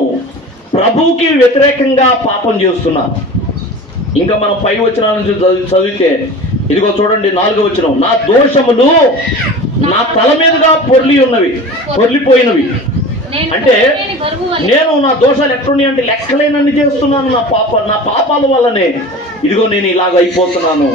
ప్రభువుకి వ్యతిరేకంగా పాపం చేస్తున్నాను. ఇంకా మనం పై వచనాల నుంచి చదివితే, ఇదిగో చూడండి 4వ వచనం, నా దోషములు నా తల మీదుగా పొర్లిపోయినవి. అంటే నేను నా దోషాలు ఎట్లున్నాయి అంటే లెక్కలేనన్ని చేస్తున్నాను. నా పాపాల వల్లనే ఇదిగో నేను ఇలాగ అయిపోతున్నాను.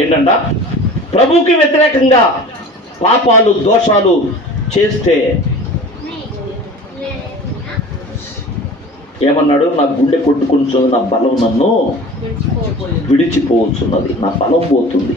ఏంటంట, ప్రభువుకి వ్యతిరేకంగా పాపాలు దోషాలు చేస్తే ఏమన్నాడు, నా గుండె కొట్టుకుంటున్నది, నా బలం నన్ను విడిచిపోతున్నది, నా బలం పోతుంది,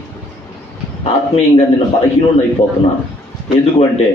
ఆత్మీయంగా నిన్న బలహీనుడిని అయిపోతున్నాను. ఎందుకు అంటే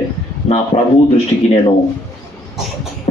నా ప్రభువు దృష్టికి నేను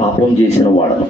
పాపం చేసిన వాడను.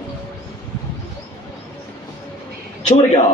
చివరిగా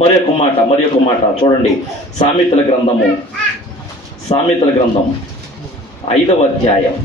మరొక మాట చూడండి, సామెతల గ్రంథం 5వ అధ్యాయం,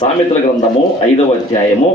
సామెతల గ్రంథము 5వ అధ్యాయము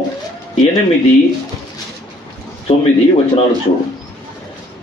8-9 వచనాలు చూడు.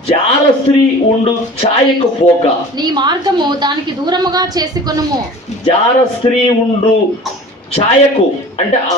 జార స్త్రీ ఉండు ఛాయకు పోక, నీ మార్గము దానికి దూరముగా చేసుకొనుము. జార స్త్రీ ఉండు ఛాయకు అంటే ఆ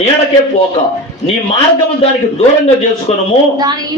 నీడకే పోక, నీ మార్గము దానికి దూరంగా చేసుకొనుము,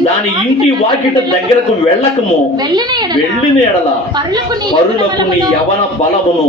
దాని ఇంటి వాకిట దగ్గరకు వెళ్ళకము. వెళ్ళిన ఎడల పరులకు నీ యవన బలమును,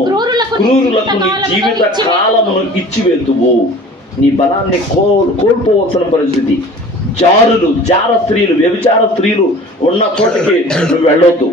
క్రూరులకు నీ జీవిత కాలమును ఇచ్చివేతువు. నీ బలాన్ని కోల్పోవలసిన పరిస్థితి. జార స్త్రీలు, వ్యభిచార స్త్రీలు ఉన్న చోటకి నువ్వు వెళ్ళొద్దు.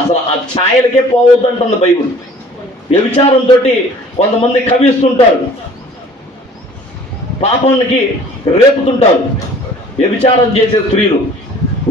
అసలు ఆ ఛాయలకే పోవద్దు అంటుంది బైబిల్. వ్యభిచారంతో కొంతమంది కవిస్తుంటారు, పాపానికి రేపుతుంటారు. వ్యభిచారం చేసే స్త్రీలు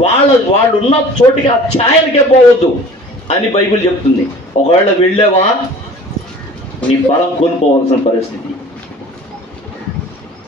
వాళ్ళు ఉన్న చోటికి ఆ ఛాయలకే పోవద్దు అని బైబిల్ చెప్తుంది. ఒకవేళ వెళ్ళావా నీ బలం కోల్పోవాల్సిన పరిస్థితి.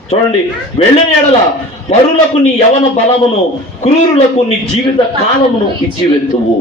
చూడండి, వెళ్ళిన ఎడల పరులకు నీ యవన బలమును, క్రూరులకు నీ జీవిత కాలమును ఇచ్చివెత్తువు.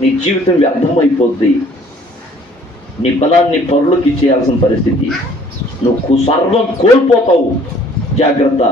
నీ జీవితం వ్యర్థమైపోద్ది. నీ బలాన్ని పరులకు ఇచ్చేయాల్సిన పరిస్థితి. నువ్వు సర్వం కోల్పోతావు. జాగ్రత్త.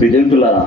విద్యార్థులారా,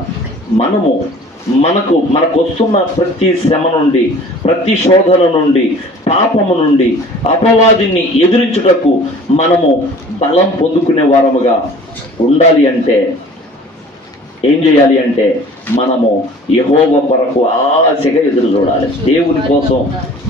మనకు వస్తున్న ప్రతి శ్రమ నుండి, ప్రతి శోధన నుండి, పాపము నుండి, అపవాదిని ఎదిరించుటకు మనము బలం పొందుకునే వారముగా ఉండాలి అంటే ఏం చేయాలి అంటే మనము యెహోవా కొరకు ఆశగా ఎదురు చూడాలి. దేవుని కోసం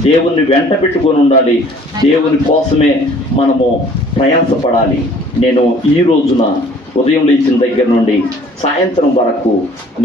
దేవుణ్ణి వెంట పెట్టుకొని ఉండాలి. దేవుని కోసమే మనము ప్రయాసపడాలి. నేను ఈ రోజున ఉదయం లేచిన దగ్గర నుండి సాయంత్రం వరకు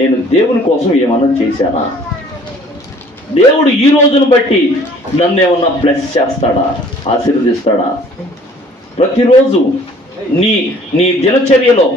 నేను దేవుని కోసం ఏమన్నా చేశానా? దేవుడు ఈ రోజును బట్టి నన్ను ఏమన్నా బ్లెస్ చేస్తాడా, ఆశీర్వదిస్తాడా? ప్రతిరోజు నీ దినచర్యలో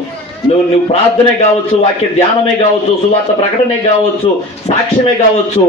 నువ్వు ప్రార్థనే కావచ్చు, వాక్య ధ్యానమే కావచ్చు, సువార్త ప్రకటనే కావచ్చు, సాక్ష్యమే కావచ్చు,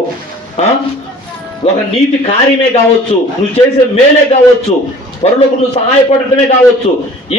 ఒక నీతి కార్యమే కావచ్చు, నువ్వు చేసే మేలే కావచ్చు, పరులకు నువ్వు సహాయపడటమే కావచ్చు,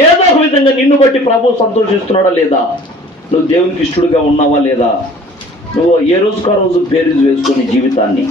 ఏదో ఒక విధంగా నిన్ను బట్టి ప్రభు సంతోషిస్తున్నాడా లేదా? నువ్వు దేవునికి ఇష్టడుగా ఉన్నావా లేదా? నువ్వు ఏ రోజుకు ఆ రోజు బేరీజు వేసుకుని జీవితాన్ని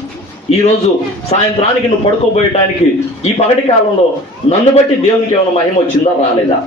ఈ రోజు సాయంత్రానికి నువ్వు పడుకోబోయటానికి ఈ పగటి కాలంలో నన్ను బట్టి దేవునికి ఏమైనా మహిమ వచ్చిందా, రాలేదా?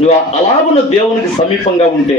నువ్వు అలాగున్న దేవునికి సమీపంగా ఉంటే,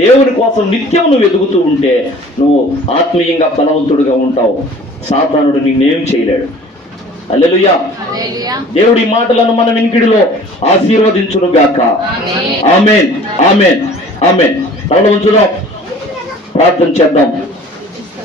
దేవుని కోసం నిత్యం నువ్వు ఎదుగుతూ ఉంటే నువ్వు ఆత్మీయంగా బలవంతుడుగా ఉంటావు. సాతానుడు నిన్నేం చేయలేడు. హల్లెలూయా. దేవుడి ఈ మాటలను మన వినికిడిలో ఆశీర్వదించును గాక. ఆమేన్, ఆమేన్, ఆమేన్. తల ఉంచుదాం, ప్రార్థన చేద్దాం.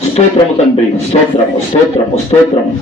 స్తోత్రము తండ్రి, స్తోత్రము, స్తోత్రము, స్తోత్రము.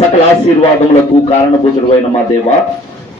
సకల ఆశీర్వాదములకు కారణభూతుడు అయిన మా దేవా,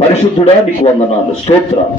పరిశుద్ధుడా, నీకు వందనాలు, స్తోత్రాలు.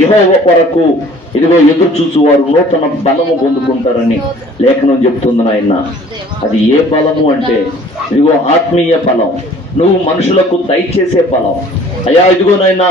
యెహోవా కొరకు ఇదిగో ఎదురు చూచు వారు నూతన బలము పొందుకుంటారని లేఖనం చెప్తుంది నాయన. అది ఏ బలము అంటే ఇదిగో ఆత్మీయ బలం, నువ్వు మనుషులకు దయచేసే బలం. అయ్యా ఇదిగో నాయన,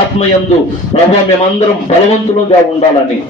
ఆత్మయందు ప్రభువా మేమందరం బలవంతులుగా ఉండాలని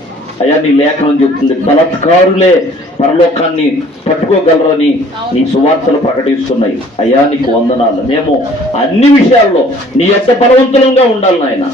అయ్యా నీ లేఖనం చెప్తుంది. బలత్కారులే పరలోకాన్ని పట్టుకోగలరని నీ సువార్తలు ప్రకటిస్తున్నాయి. అయ్యా నీకు వందనాలు. మేము అన్ని విషయాల్లో నీ యొక్క బలవంతులంగా ఉండాలి నాయన.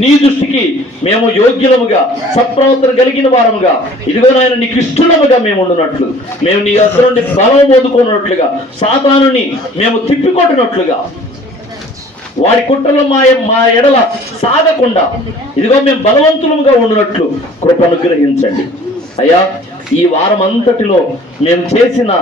నీ దృష్టికి మేము యోగ్యులముగా, సత్ప్రవర్తన కలిగిన వారముగా, ఇదిగో నాయన నీకు ఇష్టముగా మేము ఉండునట్లు, మేము నీ యొక్క నుండి బలం పొందుకున్నట్లుగా, సాతానుని మేము తిప్పికొట్టినట్లుగా, వాడి కుట్రలో మా ఎడల సాగకుండా ఇదిగో మేము బలవంతులుగా ఉండినట్లు కృప అనుగ్రహించండి. అయ్యా ఈ వారం అంతటిలో మేము చేసిన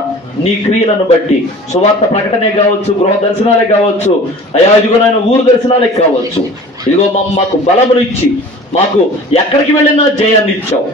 నీ క్రియలను బట్టి, సువార్త ప్రకటనే కావచ్చు, గృహ దర్శనాలే కావచ్చు, అయ్యా ఇదిగో నాయన ఊరు దర్శనాలే కావచ్చు, ఇదిగో మాకు బలమును ఇచ్చి మాకు ఎక్కడికి వెళ్ళినా జయాన్ని ఇచ్చావు.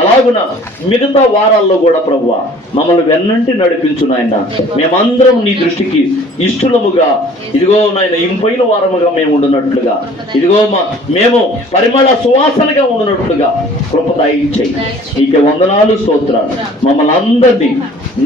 అలాగున మిగతా వారాల్లో కూడా ప్రభువా మమ్మల్ని వెన్నంటి నడిపించు నాయన. మేమందరం నీ దృష్టికి ఇష్టలముగా ఇదిగో నాయన ఇంపైన వారముగా మేము ఉండునట్లుగా, ఇదిగో మేము పరిమళ సువాసనగా ఉండునట్లుగా కృప దయచేయి. నీకే వందనాలు, స్తోత్రాలు. మమ్మల్ని అందరినీ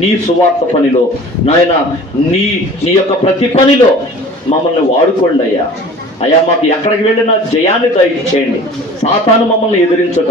నీ సువార్త పనిలో నాయన, నీ యొక్క ప్రతి పనిలో మమ్మల్ని వాడుకోండి అయ్యా. అయ్యా మాకు ఎక్కడికి వెళ్ళినా జయాన్ని దయచేయండి. సాతాను మమ్మల్ని ఎదిరించక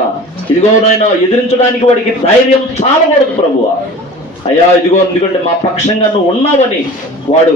ఇదిగో నాయన, ఎదిరించడానికి వాడికి ధైర్యం చాలకూడదు ప్రభువా. అయ్యా ఇదిగో ఎందుకంటే మా పక్షంగా నువ్వు ఉన్నావని వాడు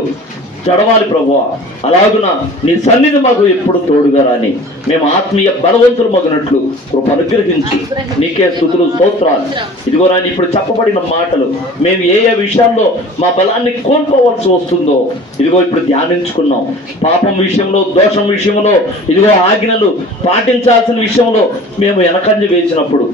చడవాలి ప్రభువా. అలాగున నీ సన్నిధి మాకు ఎప్పుడు తోడుగా రాని మేము ఆత్మీయ బలవంతులు మగినట్లు కృప అనుగ్రహించి నీకే స్తుతులు, స్తోత్రాలు. ఇదిగో నాయన ఇప్పుడు చెప్పబడిన మాటలు మేము ఏ విషయాల్లో మా బలాన్ని కోల్పోవలసి వస్తుందో ఇదిగో ఇప్పుడు ధ్యానించుకున్నాం. పాపం విషయంలో, దోషం విషయంలో, ఇదిగో ఆజ్ఞలు పాటించాల్సిన విషయంలో మేము వెనకంజ వేసినప్పుడు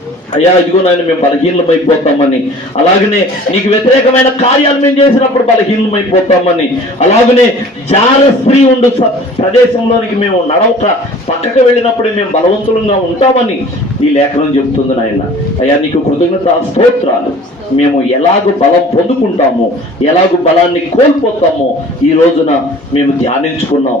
అయ్యా ఇదిగో నాయన మేము బలహీనమైపోతామని, అలాగనే నీకు వ్యతిరేకమైన కార్యాలు మేము చేసినప్పుడు బలహీనమైపోతామని, అలాగనే జార స్త్రీ ఉండు ప్రదేశంలోనికి మేము నడవక పక్కకు వెళ్ళినప్పుడు మేము బలవంతులంగా ఉంటామని నీ లేఖనం చెబుతుంది నాయన. అయ్యా నీకు కృతజ్ఞత, స్తోత్రాలు. మేము ఎలాగో బలం పొందుకుంటామో, ఎలాగో బలాన్ని కోల్పోతామో ఈ రోజున మేము ధ్యానించుకున్నాం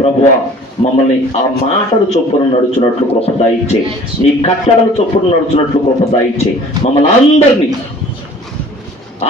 ప్రభువా. మమ్మల్ని ఆ మాటలు చొప్పున నడుచున్నట్లు కృప దయచేయి. నీ కట్టడలు చొప్పున నడుచున్నట్లు కృప దయచేయి. మమ్మల్ని అందరినీ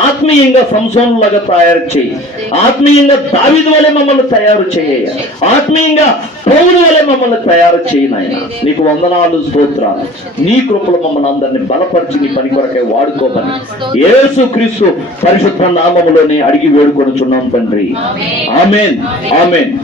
ఆత్మీయంగా సంసోనులాగా తయారు చేయి. ఆత్మీయంగా దావీదు వలె మమ్మల్ని తయారు చేయ. ఆత్మీయంగా పౌలు వలె మమ్మల్ని తయారు చేయను ఆయన. నీకు వందనాలు, స్తోత్రాలు. నీ కృపలో మమ్మల్ని అందరినీ బలపరిచి నీ పని కొరకై వాడుకోమని యేసు క్రీస్తు పరిశుద్ధ నామములోనే అడిగి వేడుకొనుచున్నాం తండ్రి. ఆమేన్, ఆమేన్.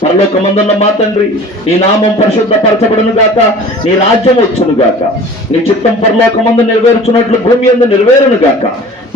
పరలోకమందున్న మా తండ్రి, నీ నామం పరిశుద్ధపరచబడును గాక, నీ రాజ్యం వచ్చును గాక, నీ చిత్తం పరలోకమందు నెరవేర్చున్నట్లు భూమి యందు నెరవేరును గాక.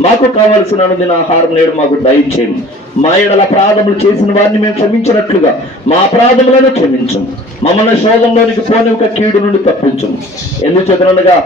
మాకు కావలసిన అనుదిన ఆహారం నేడు మాకు దయచేయం. మా ఎడల అపరాధములు చేసిన వారిని మేము క్షమించినట్లుగా మా అపరాధములను క్షమించం. మమ్మల్ని శోధంలోనికి పోని ఒక కీడు నుండి తప్పించం. ఎందుచేతనగా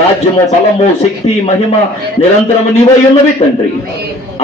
రాజ్యము, బలము, శక్తి, మహిమ నిరంతరము నీవై ఉన్నవి తండ్రి.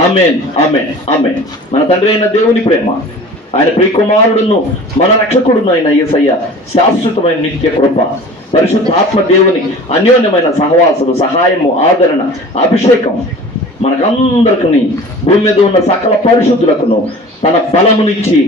ఆమేన్, ఆమేన్, ఆమేన్. మన తండ్రి అయిన దేవుని ప్రేమ, ఆయన ప్రియకుమారుడును మన రక్షకుడును అయిన యేసయ్య శాశ్వతమైన నిత్య కృప, పరిశుద్ధాత్మ దేవుని అన్యోన్యమైన సహవాసము, సహాయము, ఆదరణ, అభిషేకం మనకందరికీ భూమి మీద ఉన్న సకల పరిశుద్ధులకును తన బలమునిచ్చి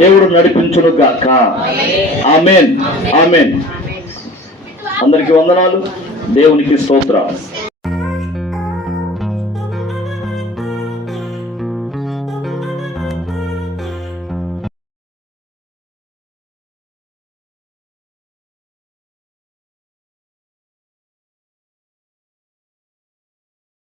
దేవుడు నడిపించును గాక. ఆమేన్, ఆమేన్. అందరికీ వందనాలు, దేవునికి స్తోత్రాలు.